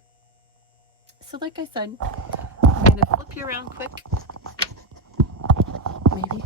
So like I said, I'm going to flip you around quick. Maybe.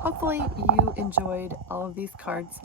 Hopefully you enjoyed all of these cards.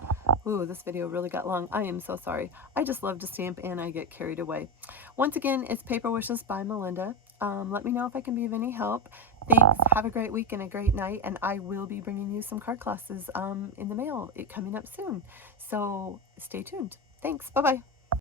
Ooh, this video really got long. I am so sorry. I just love to stamp and I get carried away. Once again, it's Paper Wishes by Melinda. Let me know if I can be of any help. Thanks. Have a great week and a great night. And I will be bringing you some card classes in the mail coming up soon. So stay tuned. Thanks. Bye-bye.